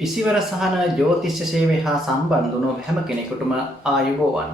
ඉසිවර සහන ජ්‍යෝතිෂ්‍ය සේවය හා සම්බන්ධ වුණු හැම කෙනෙකුටම ආයුබෝවන්.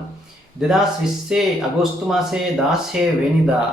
2020 අගෝස්තු මාසයේ 16 වෙනිදා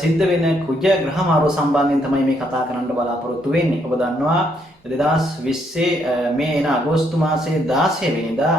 සිද්ධ වෙන කුජ ග්‍රහ මාරුව සම්බන්ධයෙන් තමයි මේ කතා කරන්න බලාපොරොත්තු වෙන්නේ. ඔබ දන්නවා 2020 මේ එන අගෝස්තු මාසයේ 16 වෙනිදා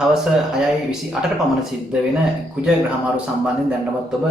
හවස 6:28ට පමණ සිද්ධ වෙන කුජ ග්‍රහ මාරුව සම්බන්ධයෙන් දැනටමත් ඔබ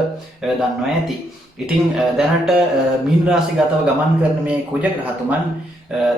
දන්නවා ඇති. ඉතින් දැනට මීන රාශිගතව ගමන් කරන මේ කුජ ග්‍රහතුමන්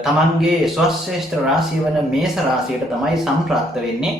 තමන්ගේ ස්වශ්‍රේෂ්ඨ රාශිය වන මේස රාශියට තමයි සම්ප්‍රාප්ත වෙන්නේ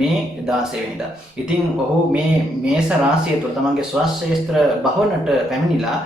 මේ 16 වෙනිදා. ඉතින් ඔහු මේ මේස රාශිය තුළ තමන්ගේ ස්වශ්‍රේෂ්ඨ භවනට පැමිණිලා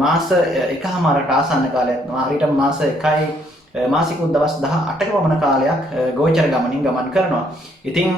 මාස එකමාරට ආසන්න කාලයක් හරියට මාස 1යි මාසිකුත් දවස් 18ක පමණ කාලයක් ගෝචර ගමනින් ගමන් කරනවා. ඉතින්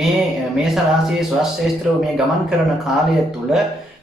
මේ මේස රාශියේ ස්වශ්‍රේෂ්ඨව මේ ගමන් කරන කාලය තුළ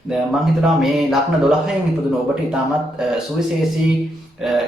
මම හිතනවා මේ ලග්න 12න් ඉපදුන ඔබට ඉතාමත් සුවිශේෂී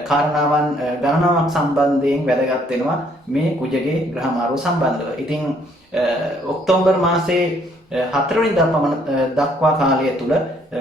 කාරණාවන් ගණනාවක් සම්බන්ධයෙන් වැදගත් වෙනවා මේ කුජගේ ග්‍රහ මාරුව සම්බන්ධව. ඉතින් ඔක්තෝබර් මාසයේ 4 වෙනිදා පමණ දක්වා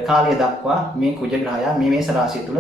කාලය දක්වා මේ කුජ ග්‍රහයා මේ මේස රාශිය තුල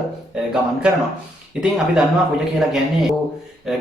ගමන් කරනවා. ඉතින් අපි දන්නවා කුජ කියලා කියන්නේ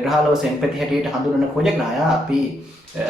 ග්‍රහලෝක සෙන්පති හැටියට හඳුනන කුජ ග්‍රහයා අපි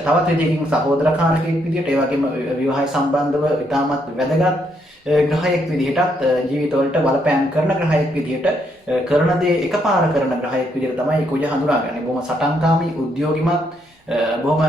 තවත් විදිහකින් සහෝදරකාරකෙක් විදිහට ඒ වගේම විවාහය සම්බන්ධව ඉතාමත් වැදගත් ග්‍රහයෙක් විදිහටත් ජීවිතවලට බලපෑම් කරන ග්‍රහයෙක් විදිහට කරන දේ එකපාර කරන ග්‍රහයෙක් විදිහට තමයි කුජ හඳුනාගන්නේ. බොහොම සටන්කාමී, උද්‍යෝගිමත්, බොහොම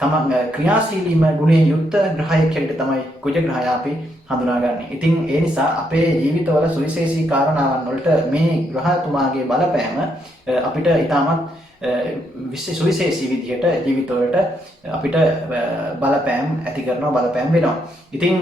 තමන් ක්‍රියාශීලීම ගුණයෙන් යුක්ත ග්‍රහයෙක් හැටියට තමයි කුජ ග්‍රහයා අපි හඳුනාගන්නේ. ඉතින් ඒ නිසා අපේ ජීවිතවල සුවිශේෂී කාරණාවන් වලට මේ ග්‍රහතුමාගේ බලපෑම අපිට ඉතාමත් සුවිශේෂී විදිහට ජීවිතවලට අපිට බලපෑම් ඇති කරනවා, බලපෑම් වෙනවා. ඉතින්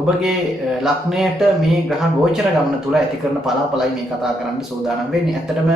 ඔබගේ ලග්නයට මේ ග්‍රහ ගෝචර ගමන තුල ඇති කරන පලාපලයි මේ කතා කරන්න සූදානම් වෙන්නේ. ඇත්තටම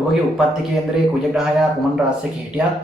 ඔබගේ උප්පත්ති කේන්දරයේ කුජ ග්‍රහයා කුමන රාශියක හිටියත්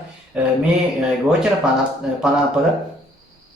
මේ ගෝචර පලාපල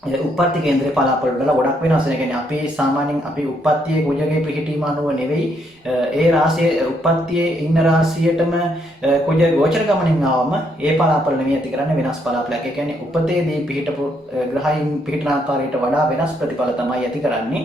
උප්පත්ති කේන්දරේ පලාපල වල ගොඩක් වෙනස්. ඒ කියන්නේ අපි සාමාන්‍යයෙන් අපි උප්පත්තියේ කුජගේ පිහිටීම අනුව නෙවෙයි ඒ රාශියේ උප්පත්තියේ ඉන්න රාශියටම කුජ ගෝචර ගමනින් ආවම ඒ පලාපල නෙවෙයි ඇති කරන්නේ වෙනස් පලාපලයක්. ඒ කියන්නේ උපතේදී පිහිටපු ග්‍රහයින් පිහිටන ආකාරයට වඩා වෙනස් ප්‍රතිඵල තමයි ඇති කරන්නේ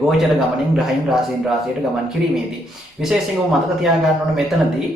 ගෝචර ගමනින් ග්‍රහයින් රාශියෙන් රාශියට ගමන් කිරීමේදී. විශේෂයෙන්ම මතක තියාගන්න ඕනේ මෙතනදී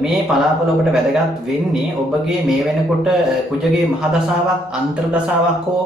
මේ පලාපල ඔබට වැදගත් වෙන්නේ ඔබගේ මේ වෙනකොට කුජගේ මහදශාවක්, අන්තර්දශාවක් හෝ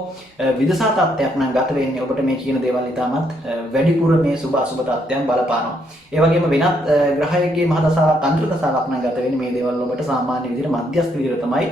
විදසා තත්ත්වයක් නම් ගත වෙන්නේ ඔබට මේ කියන දේවල් ඉතාමත් වැඩිපුර මේ සුභ අසුභ තත්ත්වයන් බලපානවා. ඒ වගේම වෙනත් ග්‍රහයකගේ මහදශාවක්, අන්තර්දශාවක් නම් ගත වෙන්නේ මේ දේවල් ඔබට සාමාන්‍ය විදිහට මධ්‍යස්ථ විදිහට තමයි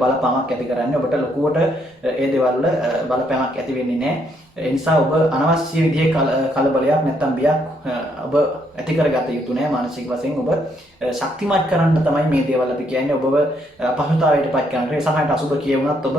බලපෑමක් ඇති කරන්නේ. ඔබට ලොකුවට ඒ දේවල් වල බලපෑමක් ඇති වෙන්නේ නැහැ. ඒ නිසා ඔබ අනවශ්‍ය විදිහේ කලබලයක් නැත්නම් බියක් ඔබ ඇති කරගත යුතු නැහැ. මානසික වශයෙන් ඔබ ශක්තිමත් කරන්න තමයි මේ දේවල් අපි කියන්නේ. ඔබව පහසුතාවයට පත් කරන්න. ඒ සමහරට අසුබ කියවුණත් ඔබ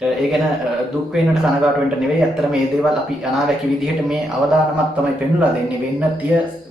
ඒ ගැන දුක් වෙන්නට කනගාටු වෙන්න නෙවෙයි. ඇත්තට මේ දේවල් අපි අනාගත විදිහට මේ අවදානමක් තමයි පෙන්වලා දෙන්නේ. වෙන්න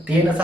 තියෙන සහ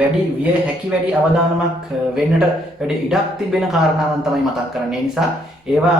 වැඩි විය හැකි වැඩි අවදානමක් වෙන්නට වැඩි ඉඩක් තිබෙන කාරණාවන් තමයි මතක් කරන්නේ. ඒ නිසා ඒවා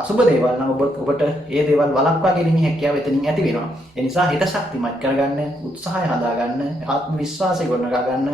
අසුබ දේවල් නම් ඔබට ඒ දේවල් වළක්වා ගැනීමේ හැකියාව එතනින් ඇති වෙනවා. ඒ නිසා හිත ශක්තිමත් කරගන්න, උත්සාහය හදාගන්න, ආත්ම විශ්වාසය ගොඩනගා ගන්න.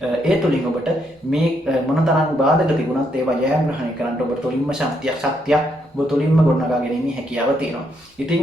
ඒ තුලින් ඔබට මේ මොනතරම් බාධක තිබුණත් ඒවා ජයග්‍රහණය කරන්න ඔබ තුලින්ම ශක්තියක් ඔබ තුලින්ම ගොඩනගා ගැනීමේ හැකියාව තියෙනවා. ඉතින්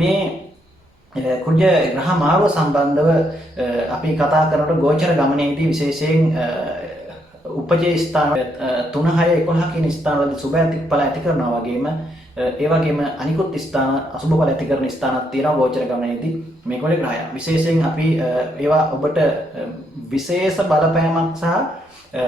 මේ කුජ ග්‍රහ මාරුව සම්බන්ධව අපි කතා කරනකොට ගෝචර ගමනේදී විශේෂයෙන් උපජේ ස්ථාන 3 6 11 කියන ස්ථානවලදී සුභ ඵල ඇති කරනවා වගේම ඒ වගේම අනිකුත් ස්ථාන අසුභ ඵල ඇති කරන ස්ථානක් තියෙනවා ගෝචර ගමනේදී මේ කුජ ග්‍රහය. විශේෂයෙන් අපි ඒවා ඔබට විශේෂ බලපෑමක් සහ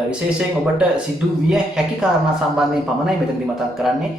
විශේෂයෙන් ඔබට සිදු විය හැකි කාරණා සම්බන්ධයෙන් පමණයි මෙතනදී මතක් කරන්නේ.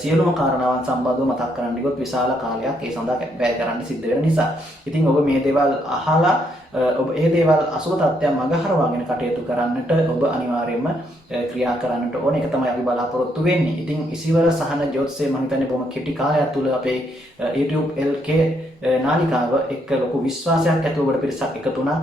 සියලුම කාරණාවන් සම්බන්ධව මතක් කරන්න ගියොත් විශාල කාලයක් ඒ සඳහා වැය කරන්න සිද්ධ වෙන නිසා. ඉතින් ඔබ මේ දේවල් අහලා ඔබ ඒ දේවල් අසුබ තත්ත්වයන් මගහරවාගෙන කටයුතු කරන්නට ඔබ අනිවාර්යයෙන්ම ක්‍රියා කරන්නට ඕන. ඒක තමයි අපි බලාපොරොත්තු වෙන්නේ. ඉතින් ඉසිවර සහන ජ්‍යොතිෂය මම හිතන්නේ බොහොම කෙටි කාලයක් තුළ අපේ YouTube LK නාලිකාව එක්ක ලොකු විශ්වාසයක් ඇතුව ඔබට පිරිසක් එකතු වුණා.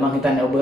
මම හිතන්නේ ඔබ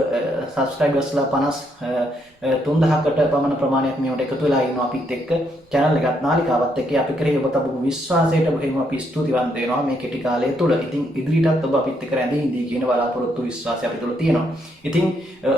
සබ්ස්ක්‍රයිබර්ස්ලා 53,000කට පමණ ප්‍රමාණයක් මේවට එකතු වෙලා ඉන්නවා අපිත් එක්ක. channel එකත් නාලිකාවත් එක්ක අපි කරේ ඔබ තබපු විශ්වාසයට බොහොම අපි ස්තුතිවන්ත වෙනවා මේ කෙටි කාලය තුළ. ඉතින් ඉදිරියටත් ඔබ අපිත් එක්ක රැඳී ඉඳී කියන බලාපොරොත්තු විශ්වාසය අපි තුළ තියෙනවා. ඉතින්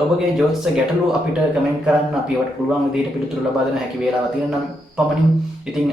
ඔබගේ ජ්‍යොතිෂ ගැටලු අපිට කමෙන්ට් කරන්න අපි ඔබට පුළුවන් විදිහට පිළිතුරු ලබා දෙන හැකි වේලාවක් තියෙනවා පමණින්. ඉතින්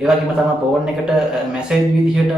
ඒ වගේම තමයි ෆෝන් එකට මැසේජ් විදිහට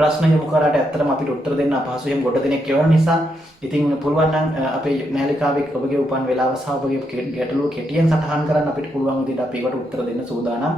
ප්‍රශ්න යොමු කරාට ඇත්තටම අපිට උත්තර දෙන්න අපහසුයෙන් ගොඩ දෙනෙක් කියවන නිසා ඉතින් පුළුවන් නම් අපේ නාලිකාවේ ඔබගේ උපන් වේලාව සහ ඔබගේ ගැටලුව කෙටියෙන් සටහන් කරන්න අපිට පුළුවන් විදිහට අපි ඒකට උත්තර දෙන්න සූදානම්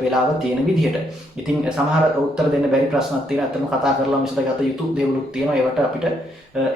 වේලාව තියෙන විදිහට. ඉතින් සමහර උත්තර දෙන්න බැරි ප්‍රශ්නක් තියෙනවා. ඇත්තටම කතා කරලා විසඳගත යුතු දේවලුත් තියෙනවා. ඒවට අපිට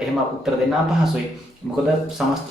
එහෙම උත්තර දෙන්න අපහසුයි. මොකද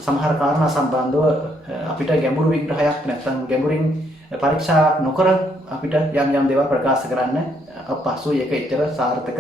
සමහර කාරණා සම්බන්ධව අපිට ගැඹුරු විග්‍රහයක් නැත්නම් ගැඹුරින් පරීක්ෂාවක් නොකර අපිට යම් දේවල් ප්‍රකාශ කරන්න අපහසුයි. ඒක ඇත්තට සාර්ථක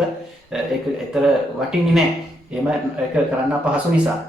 ඒක ඇත්තට වටින්නේ නැහැ. එහෙම ඒක කරන්න අපහසු නිසා.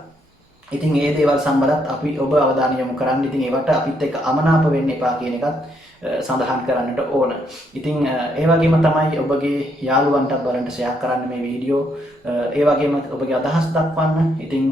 ඉතින් මේ දේවල් සම්බන්ධත් අපි ඔබ අවධානය යොමු කරන්න. ඉතින් ඒවට අපිත් එක්ක අමනාප වෙන්න එපා කියන එකත් සඳහන් කරන්නට ඕන. ඉතින් ඒ වගේම තමයි ඔබගේ යාළුවන්ටත් බලන්න ෂෙයා කරන්න මේ වීඩියෝ. ඒ වගේම ඔබගේ අදහස් දක්වන්න. ඉතින්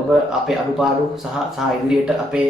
ඔබ අපේ අඩුපාඩු සහ ඉදිරියට අපේ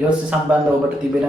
ජෝතිෂ සම්බන්ධ ඔබට තිබෙන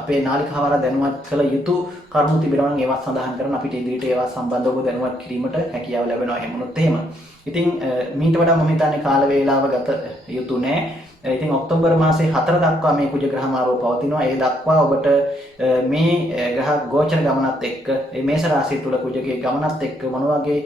අපේ නාලිකාවර දැනුවත් කළ යුතු කරුණු තිබෙනවා නම් ඒවත් සඳහන් කරන අපිට ඉදිරියට ඒවා සම්බන්ධව ඔබ දැනුවත් කිරීමට හැකියාව ලැබෙනවා. එහෙමනොත් එහෙම. ඉතින් මීට වඩා මම හිතන්නේ කාල වේලාව ගත යුතු නෑ. ඉතින් ඔක්තෝබර් මාසේ 4 දක්වා මේ කුජ ග්‍රහ මාරුව පවතිනවා. ඒ දක්වා ඔබට මේ ග්‍රහ ගෝචර ගමනත් එක්ක මේ මේෂ රාශිය තුල කුජගේ ගමනත් එක්ක මොන වගේ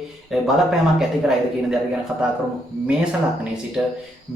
බලපෑමක් ඇති කරයිද කියන දේ ගැන කතා කරමු. මේෂ ලග්නයේ සිට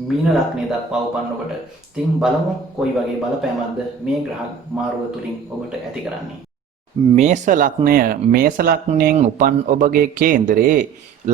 මීන ලග්නය දක්වා උපන්න ඔබට. ඉතින් බලමු කොයි වගේ බලපෑමක්ද මේ ග්‍රහ මාරුව තුලින් ඔබට ඇති කරන්නේ. මේෂ ලග්නයෙන් උපන් ඔබගේ කේන්දරේ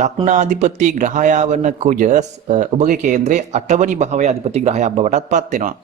ලග්නාධිපති ග්‍රහයා වන කුජ ඔබගේ කේන්දරේ 8 වෙනි භාවයේ අධිපති ග්‍රහයක් බවටත් පත් වෙනවා.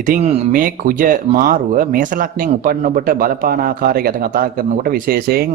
ඉතින් මේ කුජ මාරුව මේෂ ලග්නයෙන් උපන් ඔබට බලපාන ආකාරය ගැන කතා කරනකොට විශේෂයෙන්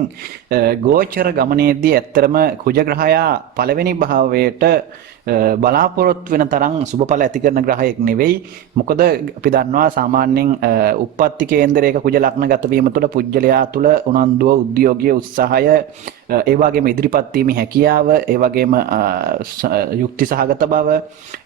ගෝචර ගමනේදී ඇත්තරම කුජ ග්‍රහයා පළවෙනි භාවයට බලාපොරොත්තු වෙන තරම් සුබඵල ඇති කරන ග්‍රහයෙක් නෙවෙයි. මොකද අපි දන්නවා සාමාන්‍යයෙන් උප්පත්ති කේන්දරයක කුජ ලග්නගත වීම තුළ පුජ්‍යලයා තුළ උනන්දුව, උද්‍යෝගය, උත්සාහය, ඒ වගේම ඉදිරිපත් වීමේ හැකියාව, ඒ වගේම යුක්ති සහගත බව,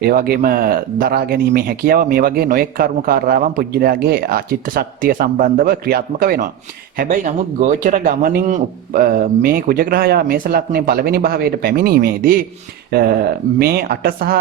ඒ වගේම දරා ගැනීමේ හැකියාව, මේ වගේ නොයෙක් කර්ම කාර්යාවන් පුජ්‍යලයාගේ චිත්ත ශක්තිය සම්බන්ධව ක්‍රියාත්මක වෙනවා. හැබැයි නමුත් ගෝචර ගමනින් මේ කුජ ග්‍රහයා මේෂ ලග්නයේ පළවෙනි භාවයට පැමිණීමේදී මේ 8 සහ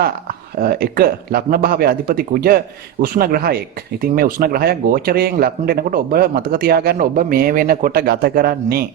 1 ලග්න භාවයේ අධිපති කුජ උෂ්ණ ග්‍රහයෙක්. ඉතින් මේ උෂ්ණ ග්‍රහය ගෝචරයෙන් ලග්නට එනකොට ඔබ මතක තියාගන්න ඔබ මේ වෙනකොට ගත කරන්නේ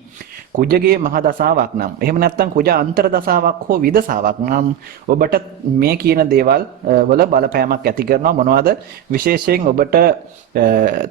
කුජගේ මහ දසාවක් නම්. එහෙම නැත්නම් කුජ අන්තර දසාවක් හෝ විදසාවක් නම් ඔබට මේ කියන දේවල් වල බලපෑමක් ඇති කරනවා. මොනවද? විශේෂයෙන් ඔබට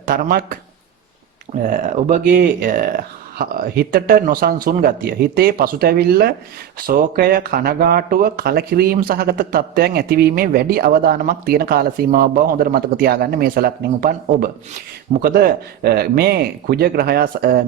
තරමක් ඔබගේ හිතට නොසන්සුන් ගතිය, හිතේ පසුතැවිල්ල, ශෝකය, කනගාටුව, කලකිරීම සහගත තත්ත්වයන් ඇතිවීමේ වැඩි අවදානමක් තියෙන කාල සීමාවක් බව හොඳට මතක තියාගන්න මේෂ ලග්නෙන් උපන් ඔබ. මොකද මේ කුජ ග්‍රහය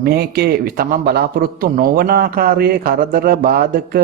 මේකේ තමන් බලාපොරොත්තු නොවන ආකාරයේ කරදර බාධක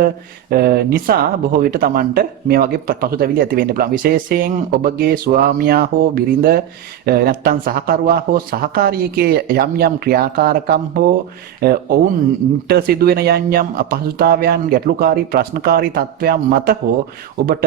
නිසා බොහෝ විට තමන්ට මේ වගේ පසුතැවිලි ඇති වෙන්න පුළුවන්. විශේෂයෙන් ඔබගේ ස්වාමියා හෝ බිරිඳ නැත්නම් සහකරුවා හෝ සහකාරියකේ යම් ක්‍රියාකාරකම් හෝ ඔවුන්ට සිදුවෙන යම් අපහසුතාවයන්, ගැටලුකාරී ප්‍රශ්නකාරී තත්ත්වයන් මත හෝ ඔබට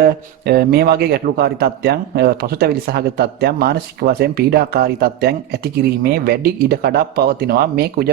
මේ වගේ ගැටලුකාරී තත්ත්වයන්, පසුතැවිලි සහගත තත්ත්වයන්, මානසික වශයෙන් පීඩාකාරී තත්ත්වයන් ඇති කිරීමේ වැඩි ඉඩ කඩක් පවතිනවා මේ කුජ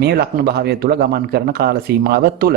මේ ලග්න භාවය තුල ගමන් කරන කාල සීමාව තුල.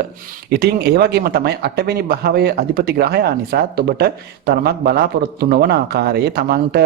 ඉතින් ඒ වගේම තමයි 8 වෙනි භාවයේ අධිපති ග්‍රහයා නිසාත් ඔබට තරමක් බලාපොරොත්තු නොවන ආකාරයේ තමන්ට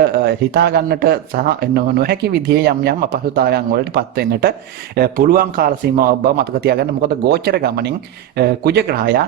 හිතා ගන්නට සහ නොහැකි විදිහේ යම් අපහසුතාවයන් වලට පත් වෙන්නට පුළුවන් කාල සීමාවක් බව මතක තියාගන්න. මොකද ගෝචර ගමනින් කුජ ග්‍රහයා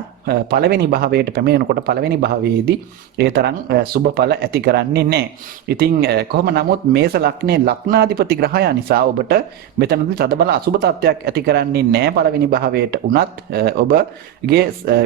පළවෙනි භාවයට පැමිණෙනකොට පළවෙනි භාවයේදී ඒ තරම් සුබඵල ඇති කරන්නේ නැහැ. ඉතින් කොහොම නමුත් මේෂ ලග්නයේ ලග්නාධිපති ග්‍රහයා නිසා ඔබට මෙතනදී තදබල අසුබ තත්ත්වයක් ඇති කරන්නේ නැහැ. පළවෙනි භාවයට උනත් ඔබගේ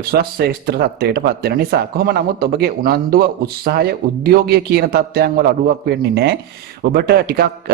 ස්වශ්‍රේෂ්ඨ තත්ත්වයට පත් වෙන නිසා. කොහොම නමුත් ඔබගේ උනන්දුව, උත්සාහය, උද්‍යෝගය කියන තත්ත්වයන් වල අඩුවක් වෙන්නේ නැහැ. ඔබට ටිකක්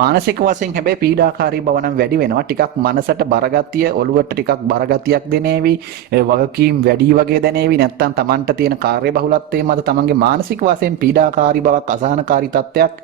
මානසික වශයෙන් හැබැයි පීඩාකාරී බව නම් වැඩි වෙනවා. ටිකක් මනසට බරගතිය, ඔළුවට ටිකක් බරගතියක් දැනේවි, වගකීම් වැඩි වගේ දැනේවි. නැත්තම් Tamanට තියෙන කාර්ය බහුලත්වයේ මත Tamanගේ මානසික වශයෙන් පීඩාකාරී බවක්, අසහනකාරී තත්ත්වයක්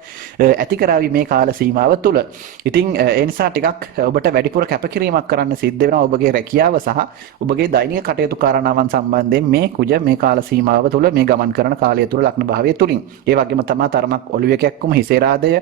ඇති කරાવી මේ කාල සීමාව තුළ. ඉතින් ඒ නිසා ටිකක් ඔබට වැඩිපුර කැපකිරීමක් කරන්න සිද්ධ වෙනවා ඔබගේ රැකියාව සහ ඔබගේ දෛනික කටයුතු කාරණාවන් සම්බන්ධයෙන් මේ කුජ මේ කාල සීමාව තුළ මේ ගමන් කරන කාලය තුළ ලග්න භාවය තුලින්. ඒ වගේම තමයි තරමක් ඔළුවේ කැක්කුම, හිසේ රාදය,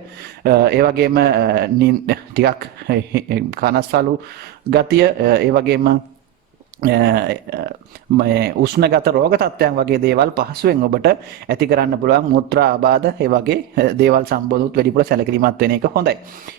ඒ වගේම ටිකක් කනස්සලු ගතිය, ඒ වගේම මේ උෂ්ණගත රෝග තත්ත්වයන් වගේ දේවල් පහසුවෙන් ඔබට ඇති කරන්න පුළුවන් මුත්‍රා ආබාධ ඒ වගේ දේවල් සම්බන්ධුත් වැඩිපුර සැලකිලිමත් වෙන එක හොඳයි.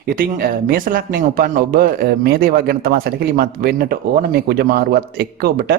ඉතින් මේස ලග්නයෙන් උපන් ඔබ මේ දේවල් ගැන තමයි සැලකිලිමත් වෙන්නට ඕන මේ කුජ මාරුවත් එක්ක ඔබට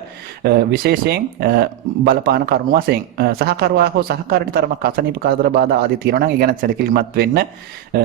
විශේෂයෙන් බලපාන කරුණු වශයෙන් සහකරුවා හෝ සහකාරිත තරමක් අසනීප කරදර බාධා ආදී තියෙනවා නම් ඒ ගැන සැලකිලිමත් වෙන්න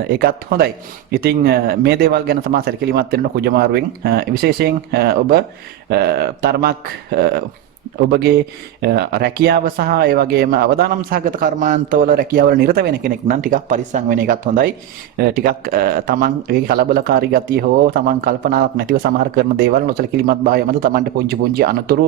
ඒකත් හොඳයි. ඉතින් මේ දේවල් ගැන තමයි සැලකිලිමත් වෙන්න කුජ මාරුවෙන් විශේෂයෙන් ඔබ තරමක් ඔබගේ රැකියාව සහ ඒ වගේම අවදානම් සහගත කර්මාන්තවල රැකියාවල නිරත වෙන කෙනෙක් නම් ටිකක් පරිස්සම් වෙන එකත් හොඳයි. ටිකක් තමන්ගේ කලබලකාරී ගතිය හෝ තමන් කල්පනාවක් නැතිව සමහර කරන දේවල් නොසලකිලිමත් භාවය මත තමන්ට පුංචි පුංචි අනතුරු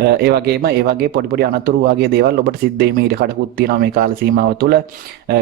ඒ වගේ පොඩි පොඩි අනතුරු වගේ දේවල් ඔබට සිද්ධ වෙීමේ ඉඩ කඩකුත් තියෙනවා මේ කාල සීමාව තුළ.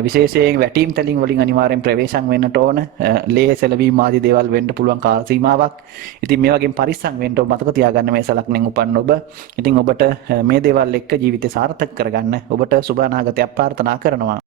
විශේෂයෙන් වැටීම් තැලින් වලින් අනිවාර්යෙන් ප්‍රවේශම් වෙන්නට ඕන. ලේ සැලවීම ආදී දේවල් වෙන්න පුළුවන් කාල සීමාවක්. ඉතින් මේ වගේම පරිස්සම් වෙන්න ඔබ මතක තියාගන්න මේ සලක්නෙන් උපන්න ඔබ. ඉතින් ඔබට මේ දේවල් එක්ක ජීවිතය සාර්ථක කරගන්න ඔබට සුබ අනාගතයක් ප්‍රාර්ථනා කරනවා.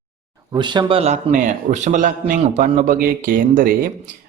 වෘෂභ ලග්නය. වෘෂභ ලග්නයෙන් උපන් ඔබගේ කේන්දරේ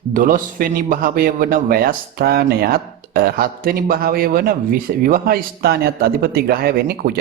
12 වෙනි භාවය වන ව්‍යයස්ථානයත් 7 වෙනි භාවය වන විවාහ ස්ථානයත් අධිපති ග්‍රහය වෙන්නේ කුජ.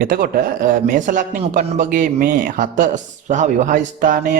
එතකොට මේස ලග්නයෙන් උපන් ඔබගේ මේ 7 සහ විවාහ ස්ථානය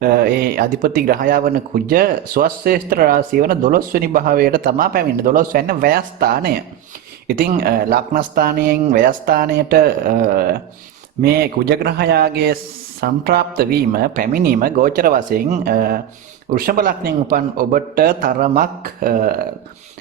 ඒ අධිපති ග්‍රහයා වන කුජ ස්වශ්‍රේෂ්ඨ රාශිය වන 12 වෙනි භාවයට තමා පැමිණෙන්නේ. 12 වෙනි ව්‍යයස්ථානය. ඉතින් ලග්නස්ථානයෙන් ව්‍යයස්ථානයට මේ කුජ ග්‍රහයාගේ සම්ප්‍රාප්ත වීම පැමිණීම ගෝචර වශයෙන් වෘෂභ ලග්නයෙන් උපන් ඔබට තරමක්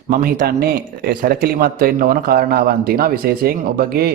මම හිතන්නේ සැලකිලිමත් වෙන්න ඕන කාරණාවන් තියෙනවා. විශේෂයෙන් ඔබගේ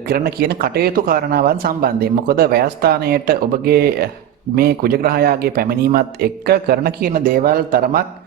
කරන කියන කටයුතු කාරණාවන් සම්බන්ධයෙන්. මොකද ව්‍යයස්ථානයට ඔබගේ මේ කුජ ග්‍රහයාගේ පැමිණීමත් එක්ක කරන කියන දේවල් තරමක්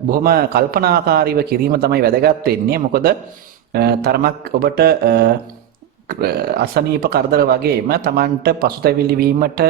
බොහොම කල්පනාකාරීව කිරීම තමයි වැදගත් වෙන්නේ. මොකද තරමක් ඔබට අසනීප කරදර වගේම තමන්ට පසුතැවිලි වීමට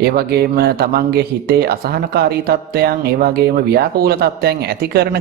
ඒ වගේම තමන්ගේ හිතේ අසහනකාරී තත්ත්වයන් ඒ වගේම ව්‍යාකූල තත්ත්වයන් ඇති කරන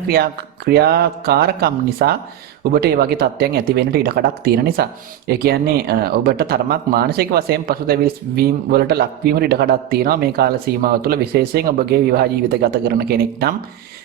ක්‍රියාකාරකම් නිසා ඔබට ඒ වගේ තත්ත්වයන් ඇති වෙන්නට ඉඩ කඩක් තියෙන නිසා ඒ කියන්නේ ඔබට තරමක් මානසික වශයෙන් පසුතැවිලි වීම වලට ලක්වීමට ඉඩ කඩක් තියෙනවා මේ කාල සීමාව තුළ. විශේෂයෙන් ඔබගේ විවාහ ජීවිත ගත කරන කෙනෙක් නම්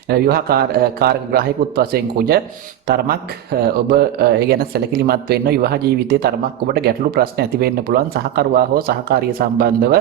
විවාහ කාරක ග්‍රාහකුත් වශයෙන් කුජ තරමක් ඔබ ඒ ගැන සැලකිලිමත් වෙන්න. විවාහ ජීවිතයේ තරමක් ඔබට ගැටලු ප්‍රශ්න ඇති වෙන්න පුළුවන්. සහකරුවා හෝ සහකාරිය සම්බන්ධව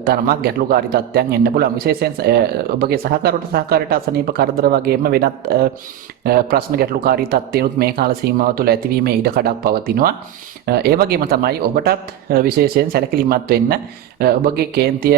තරමක් ගැටලුකාරී තත්ත්වයන් එන්න පුළුවන්. විශේෂයෙන් ඔබගේ සහකරුවට සහකාරියට අසනීප කරදර වගේම වෙනත් ප්‍රශ්න ගැටලුකාරී තත්ත්වයන්ුත් මේ කාල සීමාව තුළ ඇතිවීමේ ඉඩ කඩක් පවතිනවා. ඒ වගේම තමයි ඔබටත් විශේෂයෙන් සැලකිලිමත් වෙන්න. ඔබගේ කේන්තිය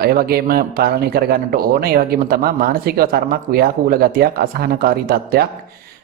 ඒ වගේම පාලනය කරගන්නට ඕන. ඒ වගේම තමයි මානසිකව තරමක් ව්‍යාකූල ගතියක් අසහනකාරී තත්ත්වයක්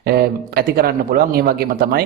ඇති කරන්න පුළුවන්. ඒ වගේම තමයි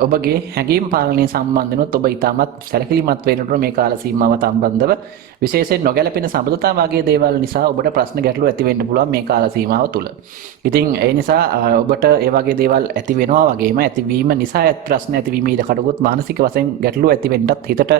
ඔබගේ හැඟීම් පාලනය සම්බන්ධනොත් ඔබ ඉතාමත් සැලකිලිමත් වෙන්නට මේ කාල සීමාව සම්බන්ධව. විශේෂයෙන් නොගැලපෙන සම්බන්ධතා වගේ දේවල් නිසා ඔබට ප්‍රශ්න ගැටලු ඇති වෙන්න පුළුවන් මේ කාල සීමාව තුළ. ඉතින් ඒ නිසා ඔබට ඒ වගේ දේවල් ඇති වෙනවා වගේම ඇතිවීම නිසා ප්‍රශ්න ඇතිවීම ඉඩ කඩකුත් මානසික වශයෙන් ගැටලු ඇති වෙන්නත් හිතට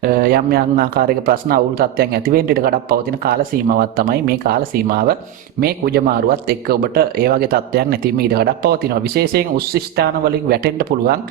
යම් යම් ආකාරයක ප්‍රශ්න අවුල් තත්ත්වයන් ඇති වෙන්න ඉඩ කඩක් පවතින කාල සීමාවක් තමයි මේ කාල සීමාව. මේ කුජ මාරුවත් එක්ක ඔබට ඒ වගේ තත්ත්වයන් නැතිවීම ඉඩ කඩක් පවතිනවා. විශේෂයෙන් උස් ස්ථාන වලින් වැටෙන්න පුළුවන්.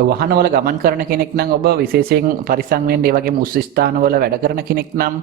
වාහනවල ගමන් කරන කෙනෙක් නම් ඔබ විශේෂයෙන් පරිස්සම් වෙන්න. ඒ වගේම උස් ස්ථානවල වැඩ කරන කෙනෙක් නම්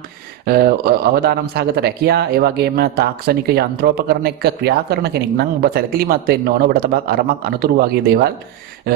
අවදානම් සහගත රැකියා ඒ වගේම තාක්ෂණික යන්ත්‍රෝපකරණ එක්ක ක්‍රියා කරන කෙනෙක් නම් ඔබ සැලකිලිමත් වෙන්න ඕන. ඔබට තබක් අරමක් අනතුරු වගේ දේවල්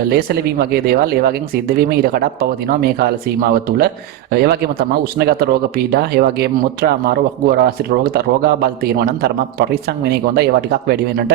ලේසලවීම වගේ දේවල් ඒ වගේම සිද්ධ වීම ඉඩ කඩක් පවතිනවා මේ කාල සීමාව තුළ. ඒ වගේම තමයි උෂ්ණගත රෝග පීඩා ඒ වගේම මුත්‍රා මාරු වකුගඩු රාශි රෝගාබාධ තියෙනවා නම් තරමක් පරිස්සම් වෙන එක හොඳයි. ඒවා ටිකක් වැඩි වෙන්නට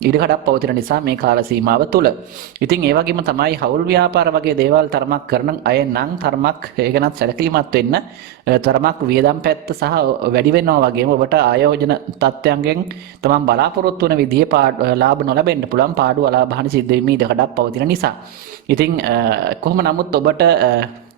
ඉඩ කඩක් පවතින නිසා මේ කාල සීමාව තුළ. ඉතින් ඒ වගේම තමයි හවුල් ව්‍යාපාර වගේ දේවල් තරමක් කරන අය නම් තරමක් ඒ ගැනත් සැලකිලිමත් වෙන්න. තරමක් වියදම් පැත්ත සහ වැඩි වෙනවා වගේම ඔබට ආයෝජන තත්ත්වයන්ගෙන් තමන් බලාපොරොත්තු වන විදිහේ ලාභ නොලැබෙන්න පුළුවන්. පාඩු අලාභහානි සිද්ධ වීම ඉඩ කඩක් පවතින නිසා. ඉතින් කොහොම නමුත් ඔබට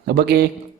ඔබගේ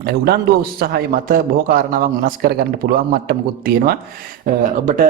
උනන්දුව උත්සාහය මත බොහෝ කාරණාවන් වෙනස් කරගන්න පුළුවන් මට්ටමකුත් තියෙනවා. ඔබට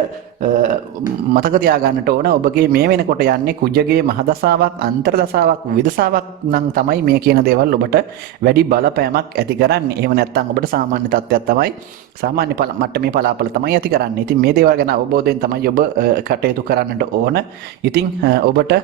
මතක තියාගන්නට ඕන ඔබගේ මේ වෙනකොට යන්නේ කුජගේ මහදසාවක් අන්තර්දසාවක් විදසාවක් නම් තමයි මේ කියන දේවල් ඔබට වැඩි බලපෑමක් ඇති කරන්නේ. එහෙම නැත්නම් ඔබට සාමාන්‍ය තත්ත්වයක් තමයි සාමාන්‍ය මට්ටමේ පලාපල තමයි ඇති කරන්නේ. ඉතින් මේ දේවල් ගැන අවබෝධයෙන් තමයි ඔබ කටයුතු කරන්නට ඕන. ඉතින් ඔබට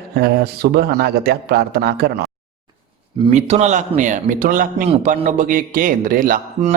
සුබ අනාගතයක් ප්‍රාර්ථනා කරනවා. මිථුන ලග්නය. මිථුන ලග්නෙන් උපන් ඔබගේ කේන්ද්‍රයේ ලග්න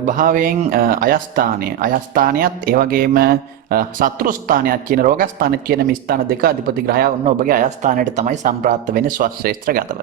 භාවයෙන් අයස්ථානය. අයස්ථානයත් ඒ වගේම සතුරු ස්ථානයක් කියන රෝග ස්ථානයක් කියන මේ ස්ථාන දෙක අධිපති ග්‍රහයා ඔන්න ඔබගේ අය ස්ථානයට තමයි සම්ප්‍රාප්ත වෙන්නේ ස්වක්ෂේත්‍රගතව.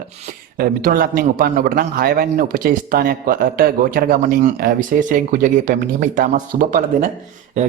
මිථුන ලග්නෙන් උපන්න ඔබට නම් 6 වැනි උපචේ ස්ථානයකට ගෝචර ගමනින් විශේෂයෙන් කුජගේ පැමිණීම ඉතාමත් සුබඵල දෙන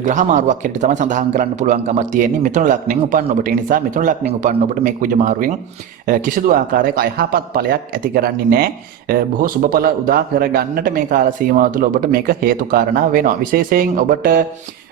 ග්‍රහ මාරුවක් හැටියට තමයි සඳහන් කරන්න පුළුවන්කමක් තියෙන්නේ මිථුන ලග්නෙන් උපන්න ඔබට. ඒ නිසා මිථුන ලග්නෙන් උපන්න ඔබට මේ කුජ මාරුවෙන් කිසිදු ආකාරයක අයහපත් ඵලයක් ඇති කරන්නේ නැහැ. බොහෝ සුබඵල උදා කර ගන්නට මේ කාල සීමාව තුළ ඔබට මේක හේතු කාරණා වෙනවා. විශේෂයෙන් ඔබට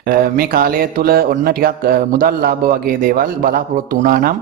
මේ කාලය තුළ ඔන්න ටිකක් මුදල් ලාභ වගේ දේවල් බලාපොරොත්තු වුණා නම්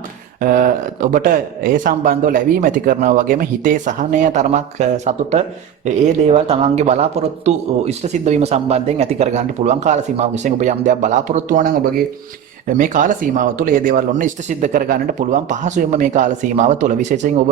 ඔබට ඒ සම්බන්ධව ලැබීම ඇති කරනවා වගේම හිතේ සහනය තරමක් සතුට ඒ දේවල් තමන්ගේ බලාපොරොත්තු ඉෂ්ට සිද්ධ වීම සම්බන්ධයෙන් ඇති කර ගන්න පුළුවන් කාල සීමාවක්. විශේෂයෙන් ඔබ යම් දෙයක් බලාපොරොත්තු වුණා නම් ඔබගේ මේ කාල සීමාව තුළ ඒ දේවල් ඔන්න ඉෂ්ට සිද්ධ කර ගන්නට පුළුවන් පහසුවෙන්ම මේ කාල සීමාව තුළ. විශේෂයෙන් ඔබ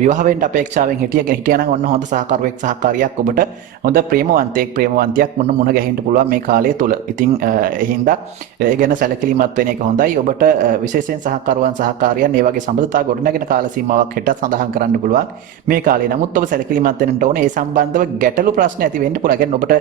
විවාහ වෙන්න අපේක්ෂාවෙන් හිටියනම් ඔන්න හොඳ සහකරුවෙක් සහකාරියක් ඔබට හොඳ ප්‍රේමවන්තයෙක් මුණ ගැහෙන්න පුළුවන් මේ කාලය තුළ. ඉතින් ඒ හින්දා ඒ ගැන සැලකිලිමත් වෙන එක හොඳයි. ඔබට විශේෂයෙන් සහකරුවන් සහකාරියන් මේ වගේ සම්බන්ධතා ගොඩනගෙන කාල සීමාවක් හෙටත් සඳහන් කරන්න පුළුවන් මේ කාලේ. නමුත් ඔබ සැලකිලිමත් වෙන්න ඕනේ ඒ සම්බන්ධව ගැටලු ප්‍රශ්න ඇති වෙන්න පුළුවන්. කියන්නේ ඔබට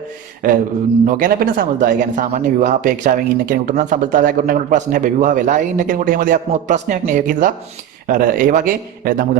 නොගැලපෙන සම්බන්ධතාවය. කියන්නේ සාමාන්‍ය විවාහ අපේක්ෂාවෙන් ඉන්න කෙනෙකුට නම් සම්බන්ධතාවයක් ගොඩනගන්න ප්‍රශ්න හැබැයි විවාහ වෙලා ඉන්න කෙනෙකුට එහෙම දෙයක් නොත් ප්‍රශ්නයක් නේ. ඒකින්ද අර ඒ වගේ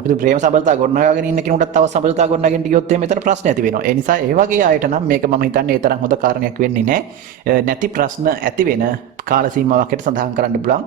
අපි ප්‍රේම සම්බන්ධතාව ගොඩනගාගෙන ඉන්න කෙනෙකුට තව සම්බන්ධතාව ගොඩනගන්න ගියොත් එහෙම මෙතන ප්‍රශ්න ඇති වෙනවා. ඒ නිසා ඒ වගේ අයට නම් මේක මම හිතන්නේ ඒ තරම් හොඳ කාරණයක් වෙන්නේ නැහැ. නැති ප්‍රශ්න ඇති වෙන කාල සීමාවකට සඳහන් කරන්න පුළුවන්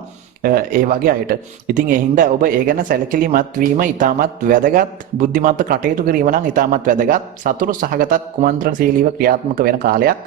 ඒ වගේ අයට. ඉතින් ඒ හින්දා ඔබ ඒ ගැන සැලකිලිමත් වීම ඉතාමත් වැදගත්. බුද්ධිමත්ව කටයුතු කිරීම නම් ඉතාමත් වැදගත්. සතුරු සහගතත් කුමන්ත්‍රණශීලීව ක්‍රියාත්මක වෙන කාලයක්.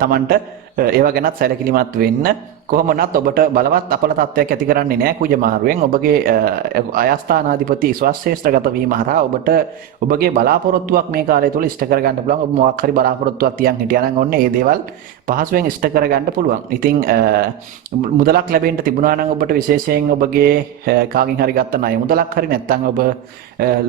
Tamanට ඒවා ගැනත් සැලකිලිමත් වෙන්න. කොහොම වුණත් ඔබට බලවත් අපල තත්ත්වයක් ඇති කරන්නේ නැහැ කුජ මාරුවෙන්. ඔබගේ අයස්ථානාධිපති ස්වශ්‍රේෂ්ඨගත වීම හරහා ඔබට ඔබගේ බලාපොරොත්තුවක් මේ කාලය තුළ ඉෂ්ට කරගන්න පුළුවන්. ඔබ මොකක් හරි බලාපොරොත්තුවක් තියන් හිටියා නම් ඔන්න ඒ දේවල් පහසුවෙන් ඉෂ්ට කරගන්න පුළුවන්. ඉතින් මුදලක් ලැබෙන්න තිබුණා නම් ඔබට විශේෂයෙන් ඔබගේ කාගෙන් හරි ගත්ත ණය මුදලක් හරි නැත්නම් ඔබ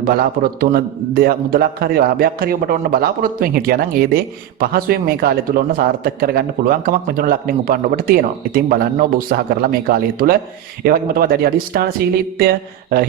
බලාපොරොත්තු වුණ මුදලක් හරි ලාභයක් හරි ඔබට ඔන්න බලාපොරොත්තුෙන් හිටියා නම් ඒ දේ පහසුවෙන් මේ කාලය තුළ ඔන්න සාර්ථක කරගන්න පුළුවන්කමක් මිථුන ලග්නෙන් උපන්න ඔබට තියෙනවා. ඉතින් බලන්න ඔබ උත්සාහ කරලා මේ කාලය තුළ ඒ වගේම තමයි දැඩි අධිෂ්ඨානශීලීත්වය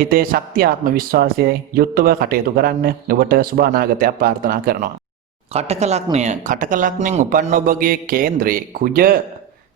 හිතේ ශක්තිය ආත්ම විශ්වාසයේ යුක්තව කටයුතු කරන්න ඔබට සුබ අනාගතයක් ප්‍රාර්ථනා කරනවා. කටක ලග්නෙන් උපන්න ඔබගේ කේන්ද්‍රයේ කුජ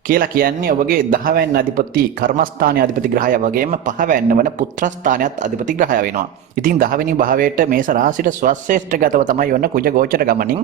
කියලා කියන්නේ ඔබගේ 10 වැනි අධිපති කර්මස්ථානයේ අධිපති ග්‍රහය වගේම 5 වැන්න වන පුත්‍රස්ථානයත් අධිපති ග්‍රහය වෙනවා. ඉතින් 10 වෙනි භාවයට මේස රාශියට ස්වශ්‍රේෂ්ඨගතව තමයි යන්න කුජ ගෝචර ගමනින්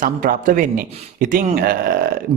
සම්ප්‍රාප්ත වෙන්නේ. ඉතින්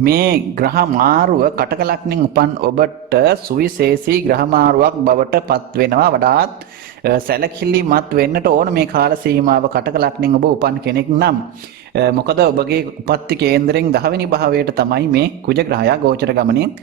මේ ග්‍රහ මාරුව කටක ලග්නෙන් උපන් ඔබට සුවිශේෂී ග්‍රහ මාරුවක් බවට පත් වෙනවා. වඩාත් සැලකිලිමත් වෙන්නට ඕන මේ කාල සීමාව කටක ලග්නෙන් ඔබ උපන් කෙනෙක් නම්. මොකද ඔබගේ උපත්ති කේන්දරෙන් 10 වෙනි භාවයට තමයි මේ කුජ ග්‍රහයා ගෝචර ගමනින්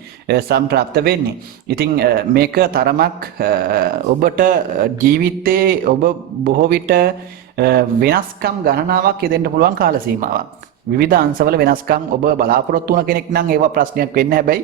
සම්ප්‍රාප්ත වෙන්නේ. ඉතින් මේක තරමක් ඔබට ජීවිතේ ඔබ බොහෝ විට වෙනස්කම් ගණනාවක් යෙදෙන්න පුළුවන් කාල සීමාවක්. විවිධ අංශවල වෙනස්කම් ඔබ බලාපොරොත්තු වුණ කෙනෙක් නම් ඒවා ප්‍රශ්නයක් වෙන්නේ. හැබැයි